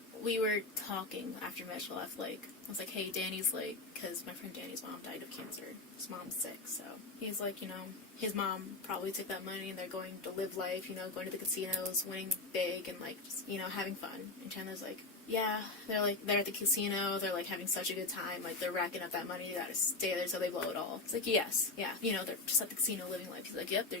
we were talking after Mitch left. Like, I was like, hey, Danny's like, because my friend Danny's mom died of cancer. His mom's sick, so he's like, you know, his mom probably took that money and they're going to live life, you know, going to the casinos, winning big, and, like, just, you know, having fun. And Chandler's like, yeah, they're at the casino, they're, like, having such a good time, like, they're racking up that money, you gotta stay there till they blow it all. It's like, yes, yeah, you know, they're just at the casino living life. He's like, yep, they're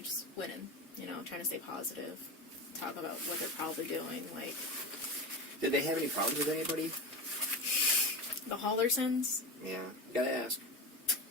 just winning, you know, trying to stay positive, talk about what they're probably doing, like. Did they have any problems with anybody? The Haldersons? Yeah, gotta ask.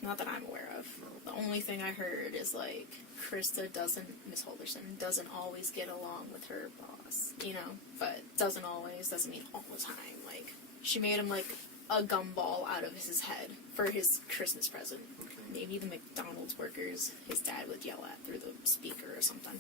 Not that I'm aware of. The only thing I heard is, like, Miss Halderson doesn't always get along with her boss, you know? But doesn't always, doesn't mean all the time. Like, she made him, like, a gumball out of his head for his Christmas present. Okay. Maybe the McDonald's workers his dad would yell at through the speaker or something.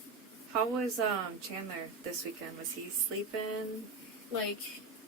How was Chandler this weekend? Was he sleeping? Like,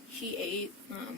he ate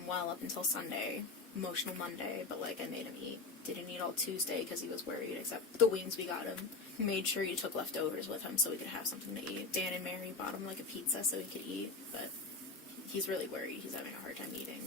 well up until Sunday, emotional Monday, but, like, I made him eat. Didn't eat all Tuesday because he was worried, except the wings we got him. Made sure he took leftovers with him so we could have something to eat. Dan and Mary bought him, like, a pizza so he could eat, but he's really worried. He's having a hard time eating.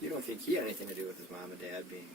You don't think he had anything to do with his mom and dad being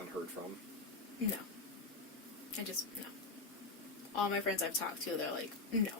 unheard from? No. No. All my friends I've talked to, they're like, no.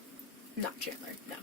Not Chandler, no.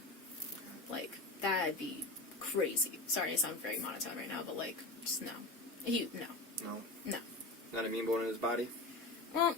Like, that'd be crazy. Sorry, I sound very monotone right now, but, like, just no. No. No? No. Not a mean bone in his body? Well,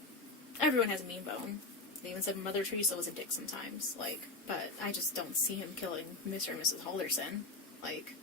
everyone has a mean bone. They even said Mother Teresa was a dick sometimes, like, but I just don't see him killing Mr. and Mrs. Halderson. Like,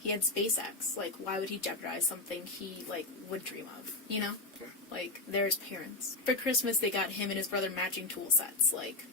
he had SpaceX. Like, why would he jeopardize something he, like, would dream of, you know? Yeah. Like, they're his parents. For Christmas, they got him and his brother matching tool sets. Like,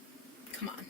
come on.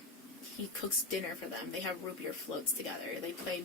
He cooks dinner for them. They have root beer floats together. They play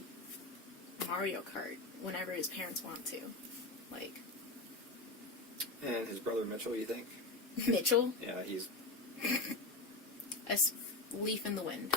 Mario Kart whenever his parents want to. Like... And his brother Mitchell, you think? Mitchell? Yeah, he's... A leaf in the wind.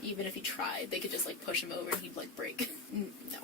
Even if he tried, they could just, like, push him over and he'd, like, break. No.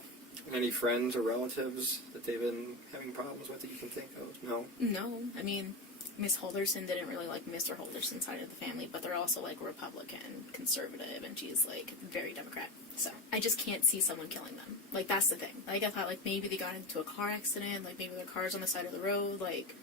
Any friends or relatives that they've been having problems with that you can think of? No? No. I mean, Miss Halderson didn't really like Mr. Halderson's side of the family, but they're also, like, Republican, conservative, and she's, like, very Democrat. So, I just can't see someone killing them. Like, that's the thing. Like, I thought, like, maybe they got into a car accident, like, maybe their car's on the side of the road, like,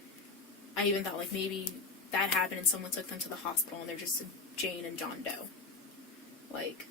I even thought, like, maybe that happened and someone took them to the hospital and they're just Jane and John Doe. Like,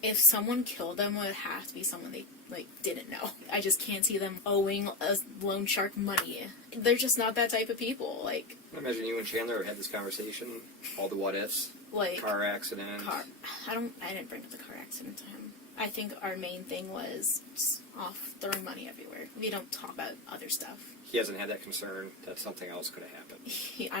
if someone killed them, it would have to be someone they, like, didn't know. I just can't see them owing a loan shark money. They're just not that type of people. Like, I imagine you and Chandler had this conversation, all the what-ifs. Like, car accident. I didn't bring up the car accident to him. I think our main thing was just off throwing money everywhere. We don't talk about other stuff. He hasn't had that concern that something else could have happened. I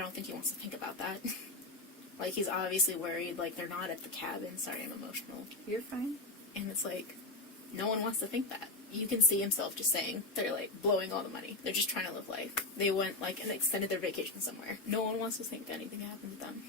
don't think he wants to think about that. Like, he's obviously worried, like, they're not at the cabin. Sorry, I'm emotional. You're fine. And it's like, no one wants to think that. You can see himself just saying, they're, like, blowing all the money. They're just trying to live life. They went, like, and extended their vacation somewhere. No one wants to think that anything happened to them.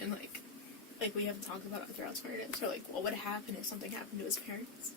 And, like, we haven't talked about it throughout alternatives. We're like, what would happen if something happened to his parents?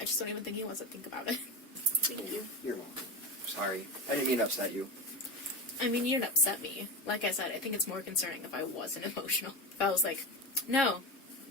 I just don't even think he wants to think about it. You're welcome. Sorry. I didn't mean to upset you. I mean, you didn't upset me. Like I said, I think it's more concerning if I wasn't emotional. If I was like, no,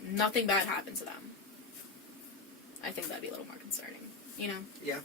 nothing bad happened to them. I think that'd be a little more concerning. You know? Yeah.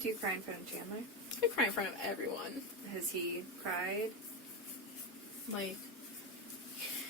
Do you cry in front of Chandler? I cry in front of everyone. Has he cried? Like,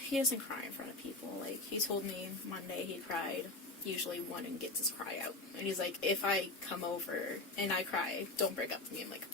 he doesn't cry in front of people. Like, he told me Monday he cried. Usually one and gets his cry out. And he's like, if I come over and I cry, don't break up with me. I'm like,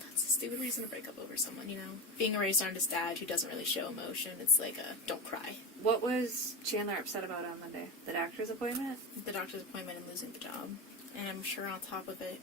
that's a stupid reason to break up over someone, you know? Being raised around his dad who doesn't really show emotion, it's like a, don't cry. What was Chandler upset about on Monday? The doctor's appointment? The doctor's appointment and losing the job. And I'm sure on top of it,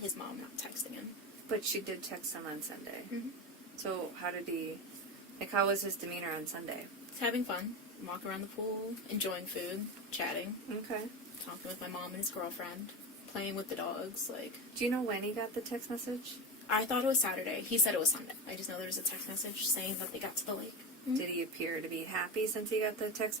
his mom not texting him. But she did text him on Sunday. Mm-hmm. So how was his demeanor on Sunday? He's having fun. Walking around the pool, enjoying food, chatting, Okay. talking with my mom and his girlfriend, playing with the dogs, like... Do you know when he got the text message? I thought it was Saturday. He said it was Sunday. I just know there was a text message saying that they got to the lake. Mm-hmm. Did he appear to be happy since he got the text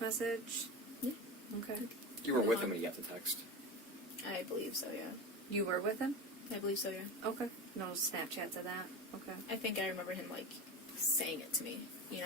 message? Yeah. Okay. You were with him when you got the text. I believe so, yeah. You were with him? I believe so, yeah. Okay. No Snapchats of that? Okay. I think I remember him, like, saying it to me, you know?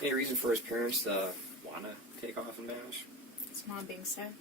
Any reason for his parents to want to take off and vanish? His mom being sick.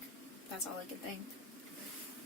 That's all I can think.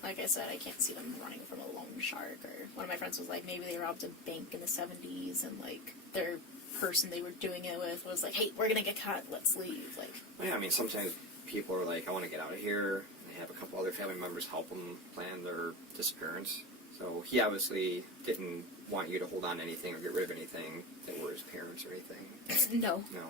Like I said, I can't see them running from a loan shark. Or one of my friends was like, maybe they robbed a bank in the 70s and, like, their person they were doing it with was like, hey, we're gonna get caught, let's leave. Like, Yeah, I mean, sometimes people are like, I want to get out of here. They have a couple other family members help them plan their disappearance. So he obviously didn't want you to hold on to anything or get rid of anything that were his parents or anything. no. No.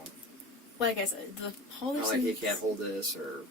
Like I said, the Haldersons... Not like he can't hold this or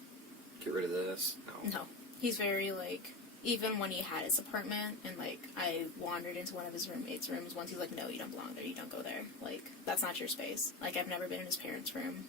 get rid of this. No. No. He's very, like... Even when he had his apartment and, like, I wandered into one of his roommates' rooms once, he's like, no, you don't belong there, you don't go there. Like, that's not your space. Like, I've never been in his parents' room.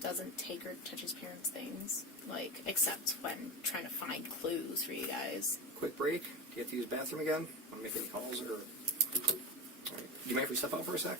Doesn't take or touch his parents' things. Like, except when trying to find clues for you guys. Quick break. Do you have to use the bathroom again? Want to make any calls or... All right. Do you mind if we step out for a sec?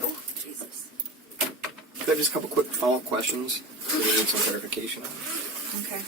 Oh, Jesus. I have just a couple quick follow-up questions that we need some clarification on. Okay.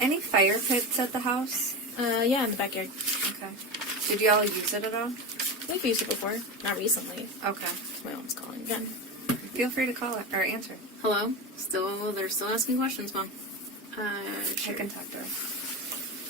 Any fire pits at the house? Yeah, in the backyard. Okay. Did y'all use it at all? We've used it before. Not recently. Okay. My mom's calling again. Feel free to call it or answer. Hello? They're still asking questions, Mom. Sure. I can talk to her.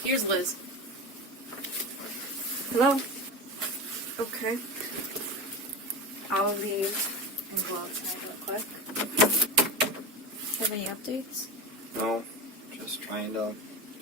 Here's Liz. Hello? Okay. I'll leave and go outside real quick. Have any updates? No, just trying to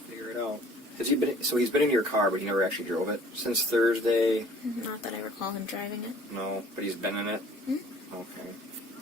figure it out. Has he been? So he's been in your car, but he never actually drove it since Thursday. Not that I recall him driving it. No, but he's been in it. Hmm? Okay.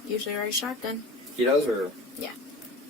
Usually rides shotgun. He does, or Yeah.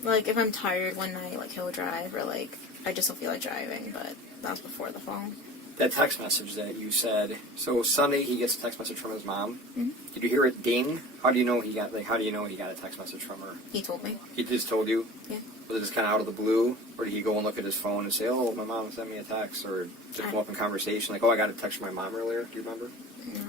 Like, if I'm tired one night, like, he'll drive, or, like, I just don't feel like driving, but that was before the phone. that text message that you said. So Sunday he gets a text message from his mom. Mm-hmm. Did you hear it ding? How do you know he got? Like, how do you know he got a text message from her? He told me. He just told you. Yeah. Was it just kind of out of the blue, or did he go and look at his phone and say, "Oh, my mom sent me a text," or just come up in conversation like, "Oh, I got a text from my mom earlier." Do you remember? No.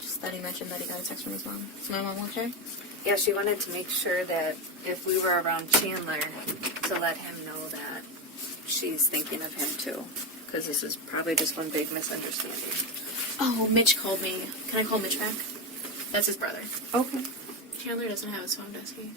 Just that he mentioned that he got a text from his mom. Is my mom okay? Yeah, she wanted to make sure that if we were around Chandler, to let him know that she's thinking of him too. Because this is probably just one big misunderstanding. Oh, Mitch called me. Can I call Mitch back? That's his brother. Okay. Chandler doesn't have his phone, does he?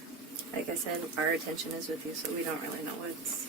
Like I said, our attention is with you, so we don't really know what's...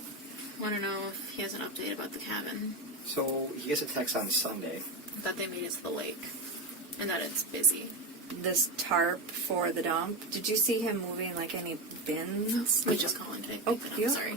Want to know if he has an update about the cabin. So he gets a text on Sunday. That they made it to the lake. And that it's busy. This tarp for the dump. Did you see him moving like any bins? Mitch is calling. Can I Oh, pick that up? yeah. Sorry.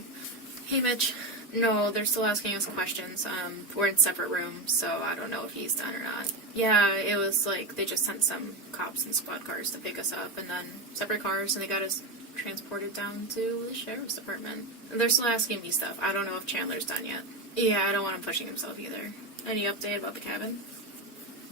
Hey, Mitch. No, they're still asking us questions. We're in separate rooms, so I don't know if he's done or not. Yeah, it was like they just sent some cops and squad cars to pick us up, and then separate cars, and they got us transported down to the sheriff's department. And they're still asking me stuff. I don't know if Chandler's done yet. Yeah, I don't want him pushing himself either. Any update about the cabin?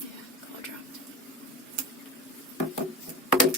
Yeah, call dropped.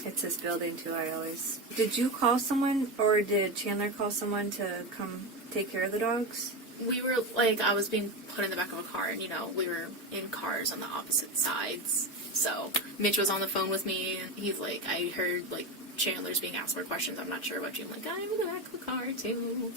It's his building too, I always... Did you call someone, or did Chandler call someone to come take care of the dogs? We were, like, I was being put in the back of a car, and, you know, we were in cars on the opposite sides. So, Mitch was on the phone with me, and he's like, I heard, like, Chandler's being asked more questions. I'm not sure what you. I'm like, I'm in the back of the car, too.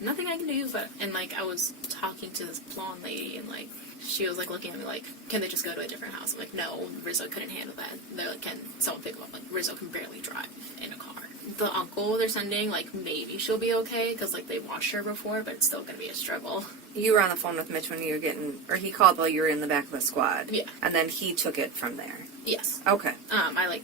Nothing I can do, but, and, like, I was talking to this blonde lady, and, like, she was, like, looking at me like, can they just go to a different house? I'm like, no, Rizzo couldn't handle that. They're like, can someone pick him up? Like, Rizzo can barely drive in a car. the uncle they're sending, like, maybe she'll be okay, because, like, they watched her before, but it's still going to be a struggle. You were on the phone with Mitch when you were or he called while you were in the back of the squad. Yeah. And then he took it from there. Yes. Okay. I, like,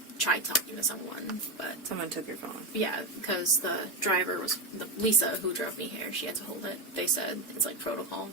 tried talking to someone, but... Someone took your phone. Yeah, because the driver was... Lisa, who drove me here, she had to hold it. They said it's, like, protocol.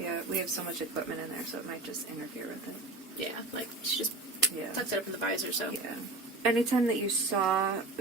Yeah, we have so much equipment in there, so it might just interfere with it. Yeah, like, she just Yeah. tucked it up in the visor, so... Yeah. Anytime that you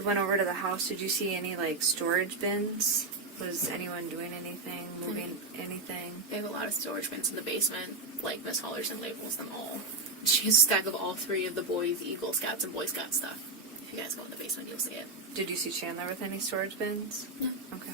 went over to the house, did you see any, like, storage bins? Was anyone doing anything, moving anything? They have a lot of storage bins in the basement. Like, Miss Halderson labels them all. She has a stack of all 3 of the boys' Eagle Scouts and Boy Scout stuff. If you guys go in the basement, you'll see it. Did you see Chandler with any storage bins? No. Okay.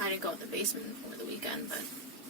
I didn't go in the basement over the weekend, but...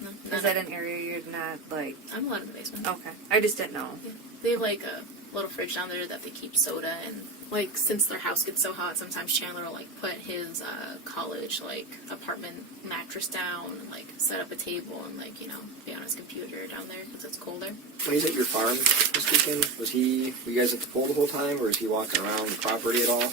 No, Is that an area you're not, like... I'm allowed in the basement. Okay. I just didn't know. Yeah. They have, like, a little fridge down there that they keep soda, and, like, since their house gets so hot, sometimes Chandler will, like, put his college, like, apartment mattress down and, like, set up a table and, like, you know, be on his computer down there because it's colder. When he's at your farm this weekend, were you guys at the pool the whole time, or is he walking around the property at all?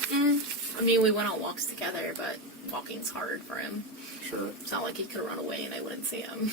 I mean, we went on walks together, but walking's hard for him. Sure. It's not like he could run away and I wouldn't see him.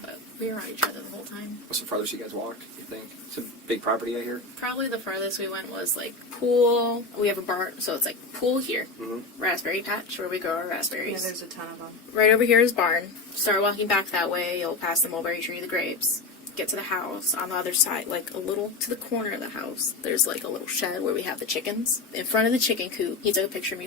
But we were around each other the whole time. What's the farthest you guys walked, you think? It's a big property out here. Probably the farthest we went was, like, pool. We have a barn, so it's, like, pool here. Mm-hmm. Raspberry patch, where we grow our raspberries. Yeah, there's a ton of them. Right over here is barn. Start walking back that way, you'll pass the mulberry tree, the grapes. Get to the house. On the other side, like, a little to the corner of the house, there's, like, a little shed where we have the chickens. In front of the chicken coop, he took a picture of me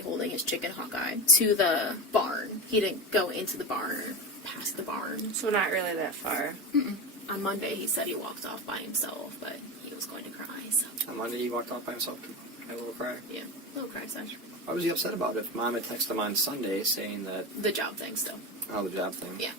holding his chicken Hawkeye. To the barn. He didn't go into the barn or past the barn. So not really that far. Mm-mm. On Monday, he said he walked off by himself, but he was going to cry, so... On Monday, he walked off by himself to have a little cry. Yeah, a little cry session. Why was he upset about it? If Mom had texted him on Sunday saying that... The job thing still. Oh, the job thing. Yeah.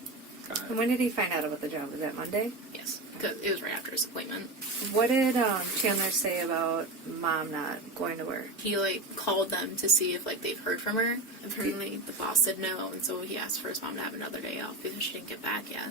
Got And it. when did he find out about the job? Was that Monday? Yes, because it was right after his appointment. What did Chandler say about Mom not going to work? He, like, called them to see if, like, they've heard from her. Apparently, the boss said no, and so he asked for his mom to have another day off because she didn't get back yet.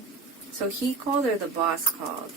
So he called or the boss called?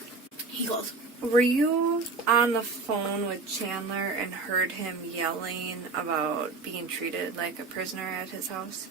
He called. Were you on the phone with Chandler and heard him yelling about being treated like a prisoner at his house?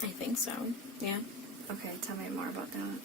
I think so, yeah. Okay, tell me more about that.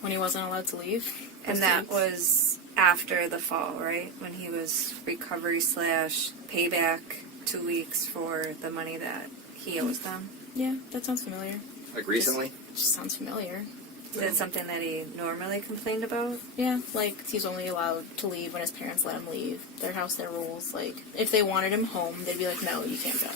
When he wasn't allowed to leave. And that was after the fall, right? When he was recovery / payback 2 weeks for the money that he owes them? Yeah, that sounds familiar. Like recently? Just sounds familiar. Is that something that he normally complained about? Yeah, like, he's only allowed to leave when his parents let him leave. Their house, their rules. Like, if they wanted him home, they'd be like, no, you can't go.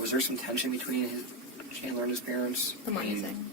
Was there some tension between Chandler and his parents? The money thing.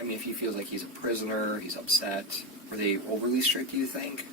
I mean, if he feels like he's a prisoner, he's upset. Were they overly strict, do you think?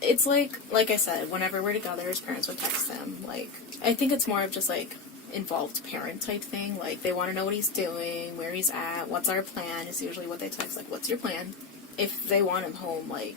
It's like I said, whenever we're together, his parents would text him. Like, I think it's more of just, like, involved parent type thing. Like, they want to know what he's doing, where he's at, what's our plan is usually what they text. Like, what's your plan? If they want him home, like,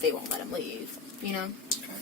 they won't let him leave, you know? Okay.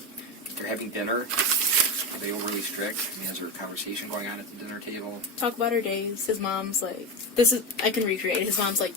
If they're having dinner, are they overly strict? I mean, is there a conversation going on at the dinner table? Talk about her days. His mom's like, I can recreate. His mom's like,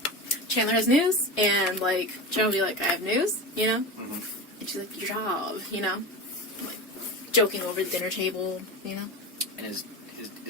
Chandler has news, and, like, Chandler will be like, I have news, you know? Mm-hmm. And she's like, your job, you know? Like, joking over the dinner table, you know? And is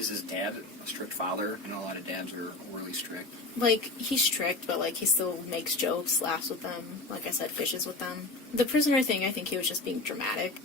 his dad a strict father? I know a lot of dads are overly strict. Like, he's strict, but, like, he still makes jokes, laughs with them. Like I said, fishes with them. The prisoner thing, I think he was just being dramatic.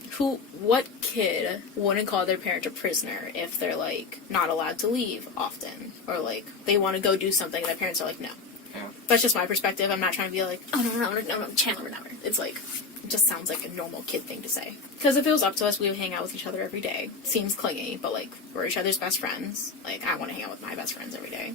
What kid wouldn't call their parent a prisoner if they're, like, not allowed to leave often? Or, like, they want to go do something and their parents are like, no. Yeah. That's just my perspective. I'm not trying to be like, oh, no, Chandler would never. It's like, it just sounds like a normal kid thing to say. Because if it was up to us, we would hang out with each other every day. Seems clingy, but, like, we're each other's best friends. Like, I want to hang out with my best friends every day.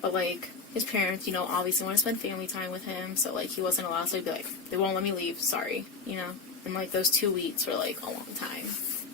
But, like, his parents, you know, obviously want to spend family time with him, so, like, he wasn't allowed, so he'd be like, they won't let me leave, sorry, you know? And, like, those 2 weeks were, like, a long time.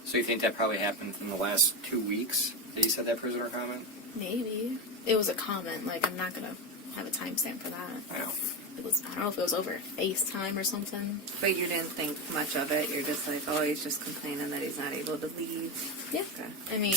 So you think that probably happened in the last 2 weeks that he said that prisoner comment? Maybe. It was a comment, like, I'm not gonna have a timestamp for that. I know. I don't know if it was over FaceTime or something. But you didn't think much of it. You're just like, oh, he's just complaining that he's not able to leave. Yeah. Okay. I mean,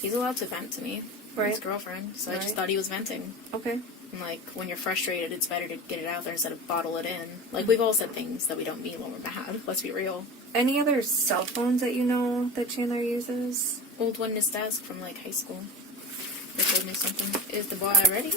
he's allowed to vent to me. Right. His girlfriend. So I Right. just thought he was venting. Okay. And, like, when you're frustrated, it's better to get it out there instead of bottle it in. Like, we've all said things that we don't mean when we're mad. Let's be real. Any other cell phones that you know that Chandler uses? old one in his desk from like high school. They told me something. Is the boy ready?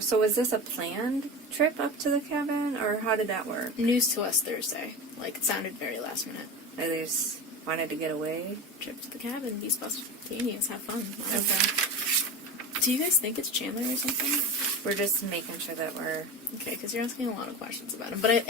So was this a planned trip up to the cabin, or how did that work? News to us Thursday. Like, it sounded very last minute. Or they just wanted to get away? Trip to the cabin, be spontaneous, have fun. Okay. Do you guys think it's Chandler or something? We're just making sure that we're... Okay, because you're asking a lot of questions about him. But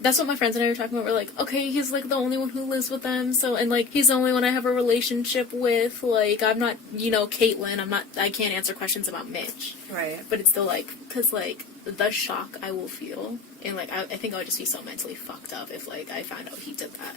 that's what my friends and I were talking about. We're like, okay, he's like the only one who lives with them. So, and like, he's the only one I have a relationship with. Like, I'm not, Caitlin. I can't answer questions about Mitch. Right. But it's still like, because like, the shock I will feel. And like, I think I would just be so mentally fucked up if like, I found out he did that.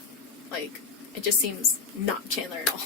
Like, it just seems not Chandler at all.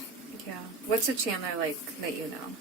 Yeah. What's a Chandler like that you know?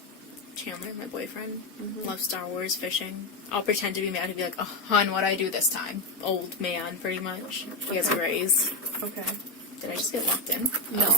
Chandler, my boyfriend, loves Star Wars, fishing. I'll pretend to be mad and be like, oh, hon, what'd I do this time? Old man, pretty much. He has grays. Okay. Did I just get locked in? No.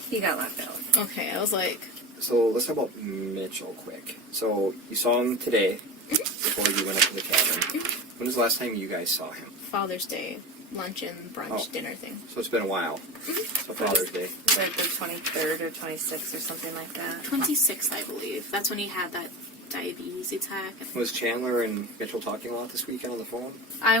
He got locked out. Okay, I was like... So let's talk about Mitchell quick. So you saw him today before you went up to the cabin. When was the last time you guys saw him? Father's Day, luncheon, brunch, dinner thing. So it's been a while. So Father's Day. Like the 23rd or 26th or something like that. 26th, I believe. That's when he had that diabetes attack. Was Chandler and Mitchell talking a lot this weekend on the phone? I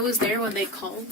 was there when they called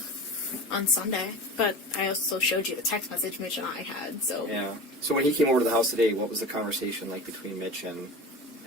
on Sunday, but I also showed you the text message Mitch and I had, so... Yeah. So when he came over to the house today, what was the conversation like between Mitch and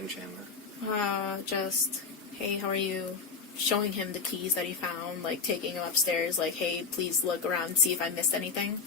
Chandler? Just, hey, how are you? Showing him the keys that he found, like, taking him upstairs, like, hey, please look around and see if I missed anything.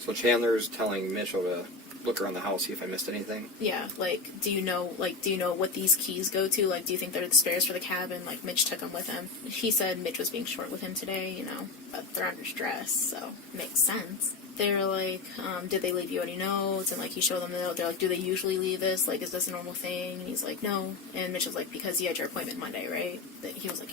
So Chandler's telling Mitchell to look around the house, see if I missed anything? Yeah, like, do you know what these keys go to? Like, do you think they're the spares for the cabin? Like, Mitch took them with him. He said Mitch was being short with him today, but they're under stress, so makes sense. They were like, did they leave you any notes? And, like, he showed them the note. They're like, do they usually leave this? Like, is this a normal thing? And he's like, no. And Mitch was like, because you had your appointment Monday, right? He was like,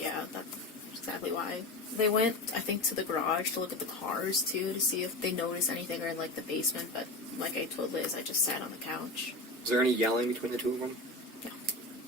yeah, that's exactly why. They went, I think, to the garage to look at the cars, too, to see if they noticed anything or in, like, the basement. But, like I told Liz, I just sat on the couch. Was there any yelling between the two of them? No.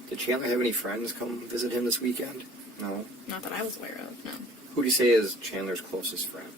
Did Chandler have any friends come visit him this weekend? No. Not that I was aware of, no. Who do you say is Chandler's closest friend?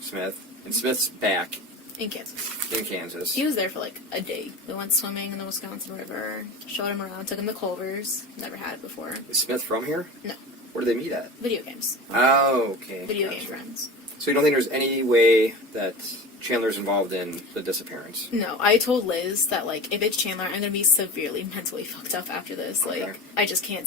Smith. And Smith's back In Kansas. in Kansas. He was there for like a day. We went swimming in the Wisconsin River, showed him around, took him to Culver's. Never had it before. Is Smith from here? No. Where do they meet at? Video games. Oh, okay. Video Gotcha. game friends. So you don't think there's any way that Chandler's involved in the disappearance? No, I told Liz that like if it's Chandler, I'm gonna be severely mentally fucked up after this. Like Okay. I just can't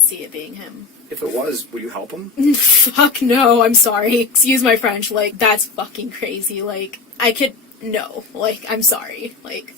see it being him. If it was, would you help him? Fuck no, I'm sorry. Excuse my French. Like that's fucking crazy. Like I could no. Like I'm sorry. Like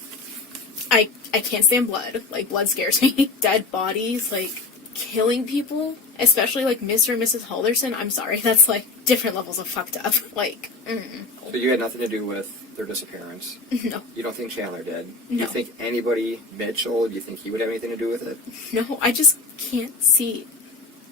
I can't stand blood. Like blood scares me. Dead bodies. Like killing people. Especially, like, Mr. and Mrs. Halderson, I'm sorry, that's, like, different levels of fucked up. Like, So you had nothing to do with their disappearance? No. You don't think Chandler did? No. Do you think anybody, Mitchell, do you think he would have anything to do with it? No, I just can't see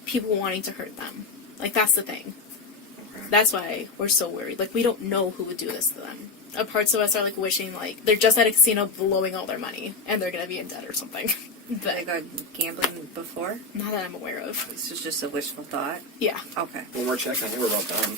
people wanting to hurt them. Like, that's the thing. Okay. That's why we're so worried. Like, we don't know who would do this to them. Parts of us are, like, wishing, like, they're just at a casino blowing all their money, and they're gonna be in debt or something. They got gambling before? Not that I'm aware of. This is just a wishful thought? Yeah. Okay. One more check, I think we're about done.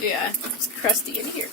Yeah. It's crusty in here.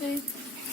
Hey.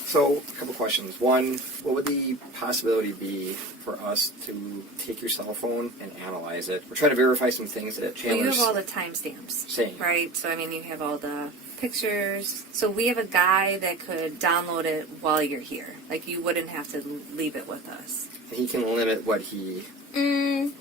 So, a couple questions. One, what would the possibility be for us to take your cell phone and analyze it? We're trying to verify some things that Well, Chandler's you have all the timestamps, saying. right? So, I mean, you have all the pictures. So, we have a guy that could download it while you're here. Like, you wouldn't have to leave it with us. And he can limit what he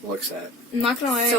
looks at. I'm not gonna lie. So,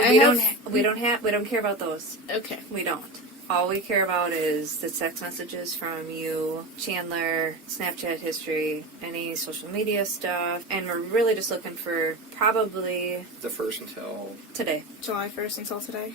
we don't care about those. Okay. We don't. All we care about is the text messages from you, Chandler, Snapchat history, any social media stuff, and we're really just looking for probably The first until, today. July 1st until today.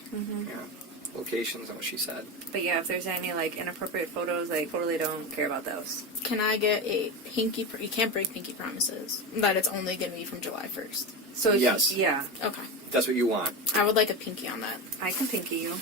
locations and what she said. But yeah, if there's any like inappropriate photos, I totally don't care about those. Can I get a pinky? You can't break pinky promises. That it's only going to be from July 1st. So Yes. Yeah, Okay. That's what you want. I would like a pinky on that. I can pinky you.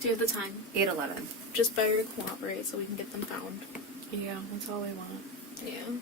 Do you have the time? 8/11. Just better to cooperate so we can get them found. Yeah, that's all we want. Yeah.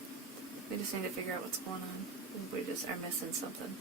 We just need to figure out what's going on. We just are missing something.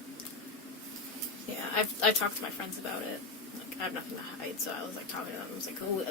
Yeah, I talked to my friends about it. Like, I have nothing to hide, so I was like talking to them. I was like, oh,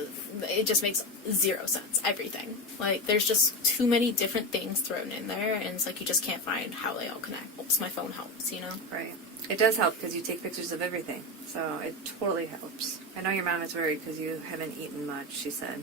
it just makes zero sense. Everything. Like, there's just too many different things thrown in there, and it's like you just can't find how they all connect. Oops, my phone helps, you know? Right. It does help because you take pictures of everything, so it totally helps. I know your mom is worried because you haven't eaten much, she said.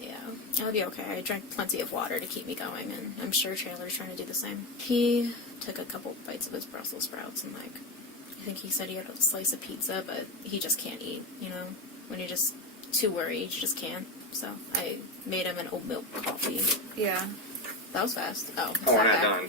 Yeah, I'll be okay. I drank plenty of water to keep me going, and I'm sure Chandler's trying to do the same. He took a couple bites of his Brussels sprouts, and like, I think he said he had a slice of pizza, but he just can't eat, you know? When you're just too worried, you just can't. So I made him an oat milk coffee. Yeah. That was fast. Oh, Oh, we're that not guy? done.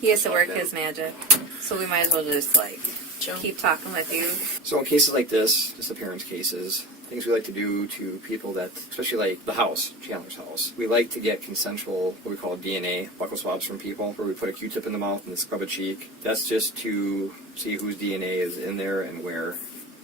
He has to work his magic, so we might as well just, like, Joe. keep talking with you. So in cases like this, disappearance cases, things we like to do to people that, especially like the house, Chandler's house, we like to get consensual, what we call DNA, buccal swabs from people, where we put a Q-tip in the mouth and scrub a cheek. That's just to see whose DNA is in there and where.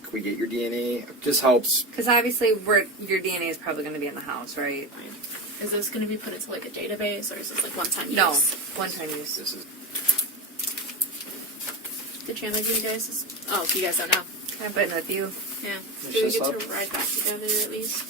Can we get your DNA? It just helps. Because obviously your DNA is probably going to be in the house, right? Is this going to be put into like a database, or is this like one-time use? No, one-time use. This is Did Chandler give you guys this? Oh, you guys don't know. I've been with you. Yeah. Finish Do we this get up. to ride back together at least?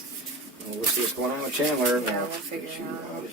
well, we'll see what's going on with Chandler. Yeah, We'll we'll figure get it you out. out of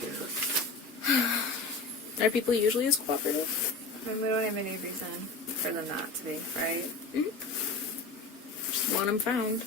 here. Are people usually as cooperative? I mean, we don't have any reason for them not to be, right? Just want them found.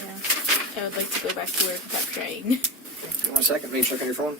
Yeah. I would like to go back to where we kept trying. Give 1 second. Maybe check on your phone.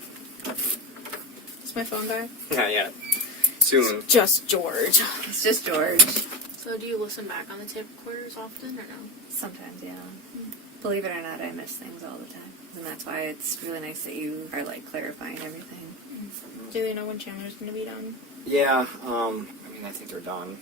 Is my phone back? Not yet. Soon. Just George. It's just George. So do you listen back on the tape recorders often, or no? Sometimes, yeah. Believe it or not, I miss things all the time. And that's why it's really nice that you are, like, clarifying everything. Do they know when Chandler's going to be done? Yeah. I mean, I think they're done.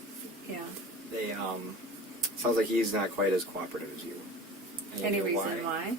Yeah. They sounds like he's not quite as cooperative as you. And Any you know reason why?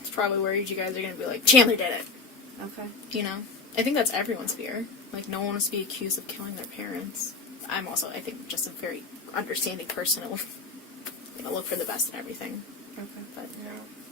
It's probably worried you guys are going to be like, Chandler did it. Okay. You know? I think that's everyone's fear. Like, no one wants to be accused of killing their parents. I'm also, I think, just a very understanding person. I'll look for the best in everything. Okay. But Yeah.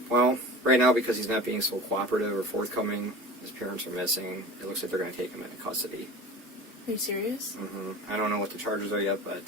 Well, right now, because he's not being so cooperative or forthcoming, his parents are missing. It looks like they're going to take him into custody. are you serious? I don't know what the charges are yet, but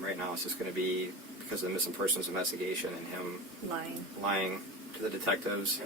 right now it's just going to be because of the missing persons investigation and him lying to the detectives.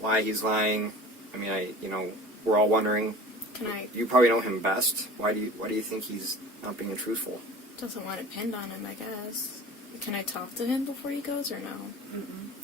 Why he's lying, I mean, we're all wondering. Can I? You probably know him best. Why do you think he's not being truthful? Doesn't want it pinned on him, I guess. Can I talk to him before he goes, or no?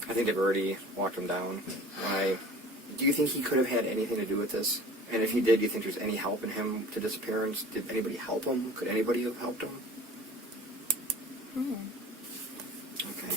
I think they've already walked him down. Do you think he could have had anything to do with this? And if he did, do you think there's any help in him to disappearance? Did anybody help him? Could anybody have helped him? Okay.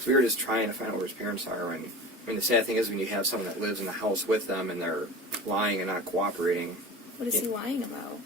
So we were just trying to find out where his parents are. And I mean, the sad thing is when you have someone that lives in the house with them and they're lying and not cooperating. What is he lying about?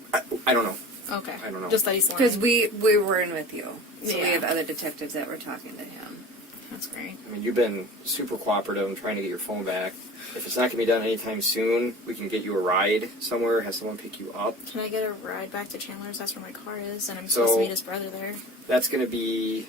I don't know. Okay. I don't know. Just that he's lying. Because we were in with you. So we Yeah. have other detectives that were talking to him. That's great. I mean, you've been super cooperative in trying to get your phone back. If it's not going to be done anytime soon, we can get you a ride somewhere, have someone pick you up. Can I get a ride back to Chandler's? That's where my car is, and I'm So- supposed to meet his brother there. That's going to be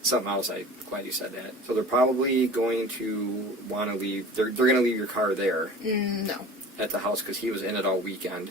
something else. I'm glad you said that. So they're probably going to want to leave. They're going to leave your car there No. at the house because he was in it all weekend.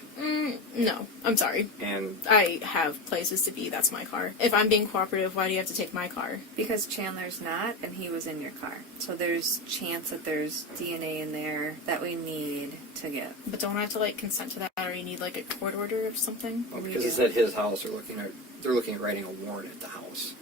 No. I'm sorry. And I have places to be. That's my car. If I'm being cooperative, why do you have to take my car? Because Chandler's not, and he was in your car. So there's chance that there's DNA in there that we need to get. But don't I have to, like, consent to that, or you need, like, a court order or something? well, We because do. it's at his house, they're looking at writing a warrant at the house.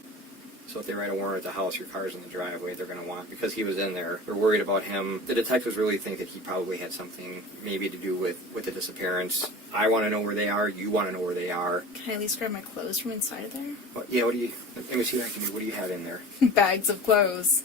So if they write a warrant at the house, your car's in the driveway, they're going to want, because he was in there, they're worried about him. The detectives really think that he probably had something maybe to do with the disappearance. I want to know where they are. You want to know where they are. Can I at least grab my clothes from inside of there? But yeah, let me see what I can do. What do you have in there? Bags of clothes.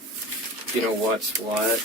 Do you know what's what?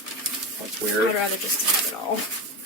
What's where? I'd rather just have it all.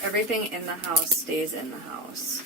Everything in the house stays in the house.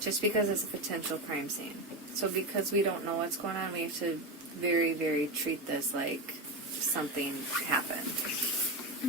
Just because it's a potential crime scene. So because we don't know what's going on, we have to very, very treat this like something happened.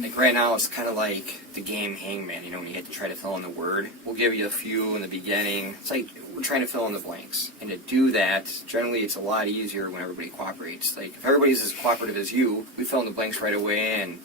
Like right now, it's kind of like the game Hangman, when you have to try to fill in the word. We'll give you a few in the beginning. It's like we're trying to fill in the blanks. And to do that, generally it's a lot easier when everybody cooperates. Like if everybody's as cooperative as you, we fill in the blanks right away and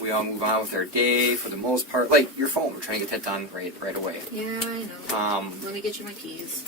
we all move on with our day for the most part. Like your phone, we're trying to get that done right away. Yeah, I know. Let me get you my keys.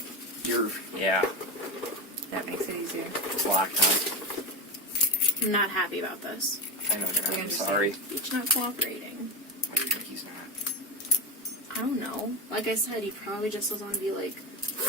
That makes it easier. It's locked, huh? I'm not happy about this. I know you're not. We I'm understand. sorry. He's not cooperating. Why do you think he's not? I don't know. Like I said, he probably just doesn't want to be like,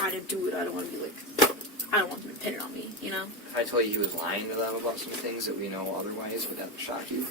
I didn't do it. I don't want to be like, I don't want them to pin it on me, you know? If I told you he was lying to them about some things that we know otherwise, would that shock you?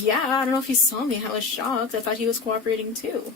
Yeah, I don't know if he saw me. I was shocked. I thought he was cooperating too.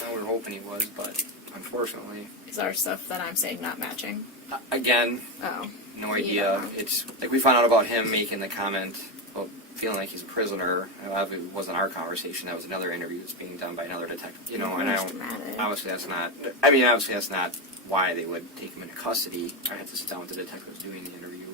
No, we were hoping he was, but unfortunately. Is our stuff that I'm saying not matching? Again, Oh. no idea. Yeah. It's like we found out about him making the comment about feeling like he's a prisoner. It wasn't our conversation. That was another interview that's being done by another detective. You know, and I don't. Dramatic. Obviously, that's not. I mean, obviously, that's not why they would take him into custody. I had to sit down with the detectives doing the interview.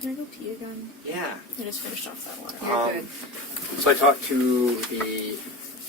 Can I go pee again? Yeah. I just finished off that water. You're good. So I talked to the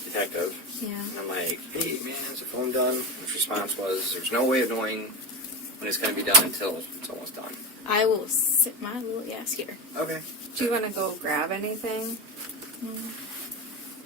detective, Yeah. and I'm like, "Hey, man, is the phone done?" His response was, "There's no way of knowing when it's going to be done until it's almost done." I will sit my little ass here. Okay. Do you want to go grab anything?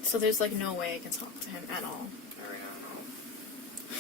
So there's like no way I can talk to him at all. All right, I don't know.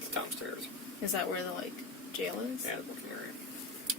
It's downstairs. Is that where the like jail is? Yeah, the booking area.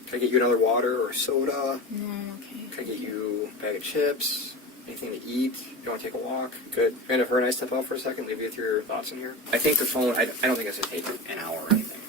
Can I get you another water or soda? No, okay. Can I get you a bag of chips? Anything to eat? You want to take a walk? Good. And if her and I step out for a second, leave you with your thoughts in here. I think the phone, I don't think it's going to take an hour or anything.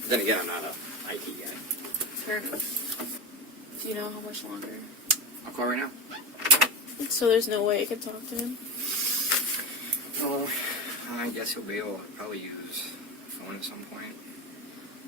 But then again, I'm not a IT guy. Fair enough. Do you know how much longer? I'll call right now. So there's no way I can talk to him? No, I guess he'll be able to probably use the phone at some point.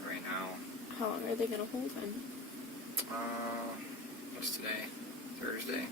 Right now. How long are they going to hold him? What's today? Thursday?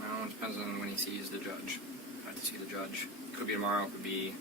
Well, it depends on when he sees the judge. I have to see the judge. Could be tomorrow, could be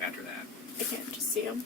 after that. I can't just see him.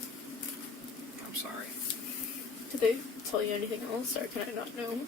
I'm sorry. Did they tell you anything else, or can I not know?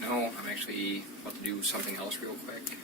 No, I'm actually about to do something else real quick.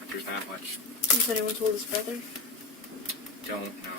But there's not much. Has anyone told his brother? Don't know.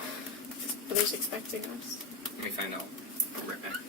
His brother's expecting us. Let me find out. I'll be right back.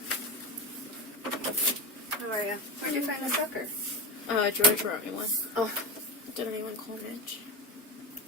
How are you? Where'd you find the sucker? George wrote me one. Oh. Did anyone call Mitch?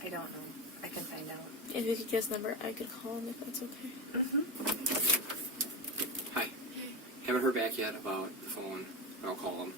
I don't know. I can find out. If you could get his number, I could call him if that's okay. Hi. Haven't heard back yet about the phone, but I'll call him.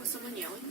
Was someone yelling?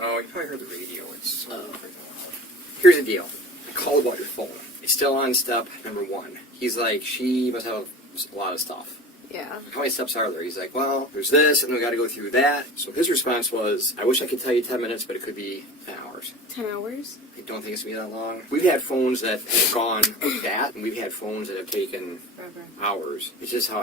Oh, you probably heard the radio. It's so Oh. freaking loud. Here's the deal. I called about your phone. It's still on step number 1. He's like, she must have a lot of stuff. Yeah. How many steps are there? He's like, well, there's this, and then we got to go through that. So his response was, I wish I could tell you 10 minutes, but it could be 10 hours. 10 hours? I don't think it's going to be that long. We've had phones that have gone like that, and we've had phones that have taken Forever. hours. It's just how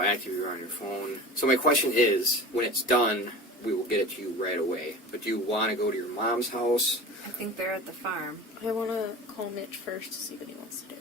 active you are on your phone. So my question is, when it's done, we will get it to you right away. But do you want to go to your mom's house? I think they're at the farm. I want to call Mitch first to see what he wants to do.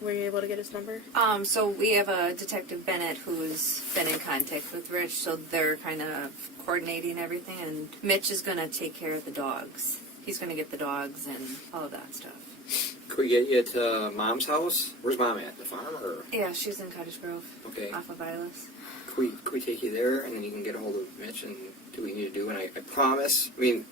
Were you able to get his number? So we have a Detective Bennett who's been in contact with Rich, so they're kind of coordinating everything, and Mitch is going to take care of the dogs. He's going to get the dogs and all of that stuff. Could we get you to mom's house? Where's mom at? The farm or? Yeah, she's in Cottage Grove, Okay. off of Ilas. Could we take you there, and then you can get a hold of Mitch and do what you need to do? And I promise, I mean,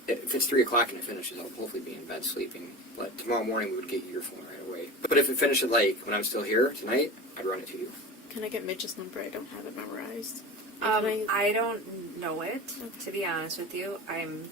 if it's 3 o'clock and it finishes, I'll hopefully be in bed sleeping. But tomorrow morning we would get you your phone right away. But if it finishes like when I'm still here tonight, I'd run it to you. Can I get Mitch's number? I don't have it memorized. I don't know it, to be honest with you. I'm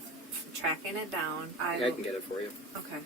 tracking it down. Yeah, I can get it for you. Okay.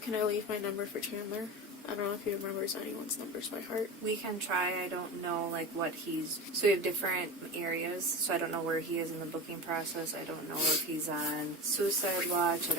Can I leave my number for Chandler? I don't know if he remembers anyone's numbers by heart. We can try. I don't know, like, what he's... So we have different areas, so I don't know where he is in the booking process. I don't know if he's on suicide watch. I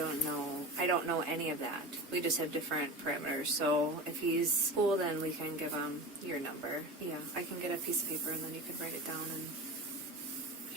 don't know any of that. We just have different parameters. So if he's cool, then we can give him your number. Yeah, I can get a piece of paper, and then you can write it down, and...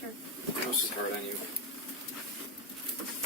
Sure. What else is hard on you?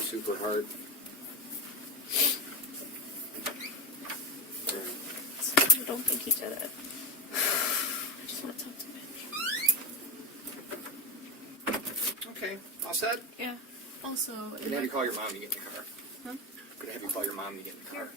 Super hard. I don't think he did it. I just want to talk to Mitch. Okay, all set? Yeah. Also, Can I have you call your mom to get in the car? Huh? Could I have you call your mom to get in the car?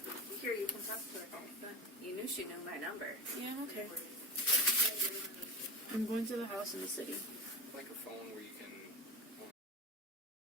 Here, you can talk to her. You knew she knew my number. yeah, okay. I'm going to the house in the city. Like a phone where you can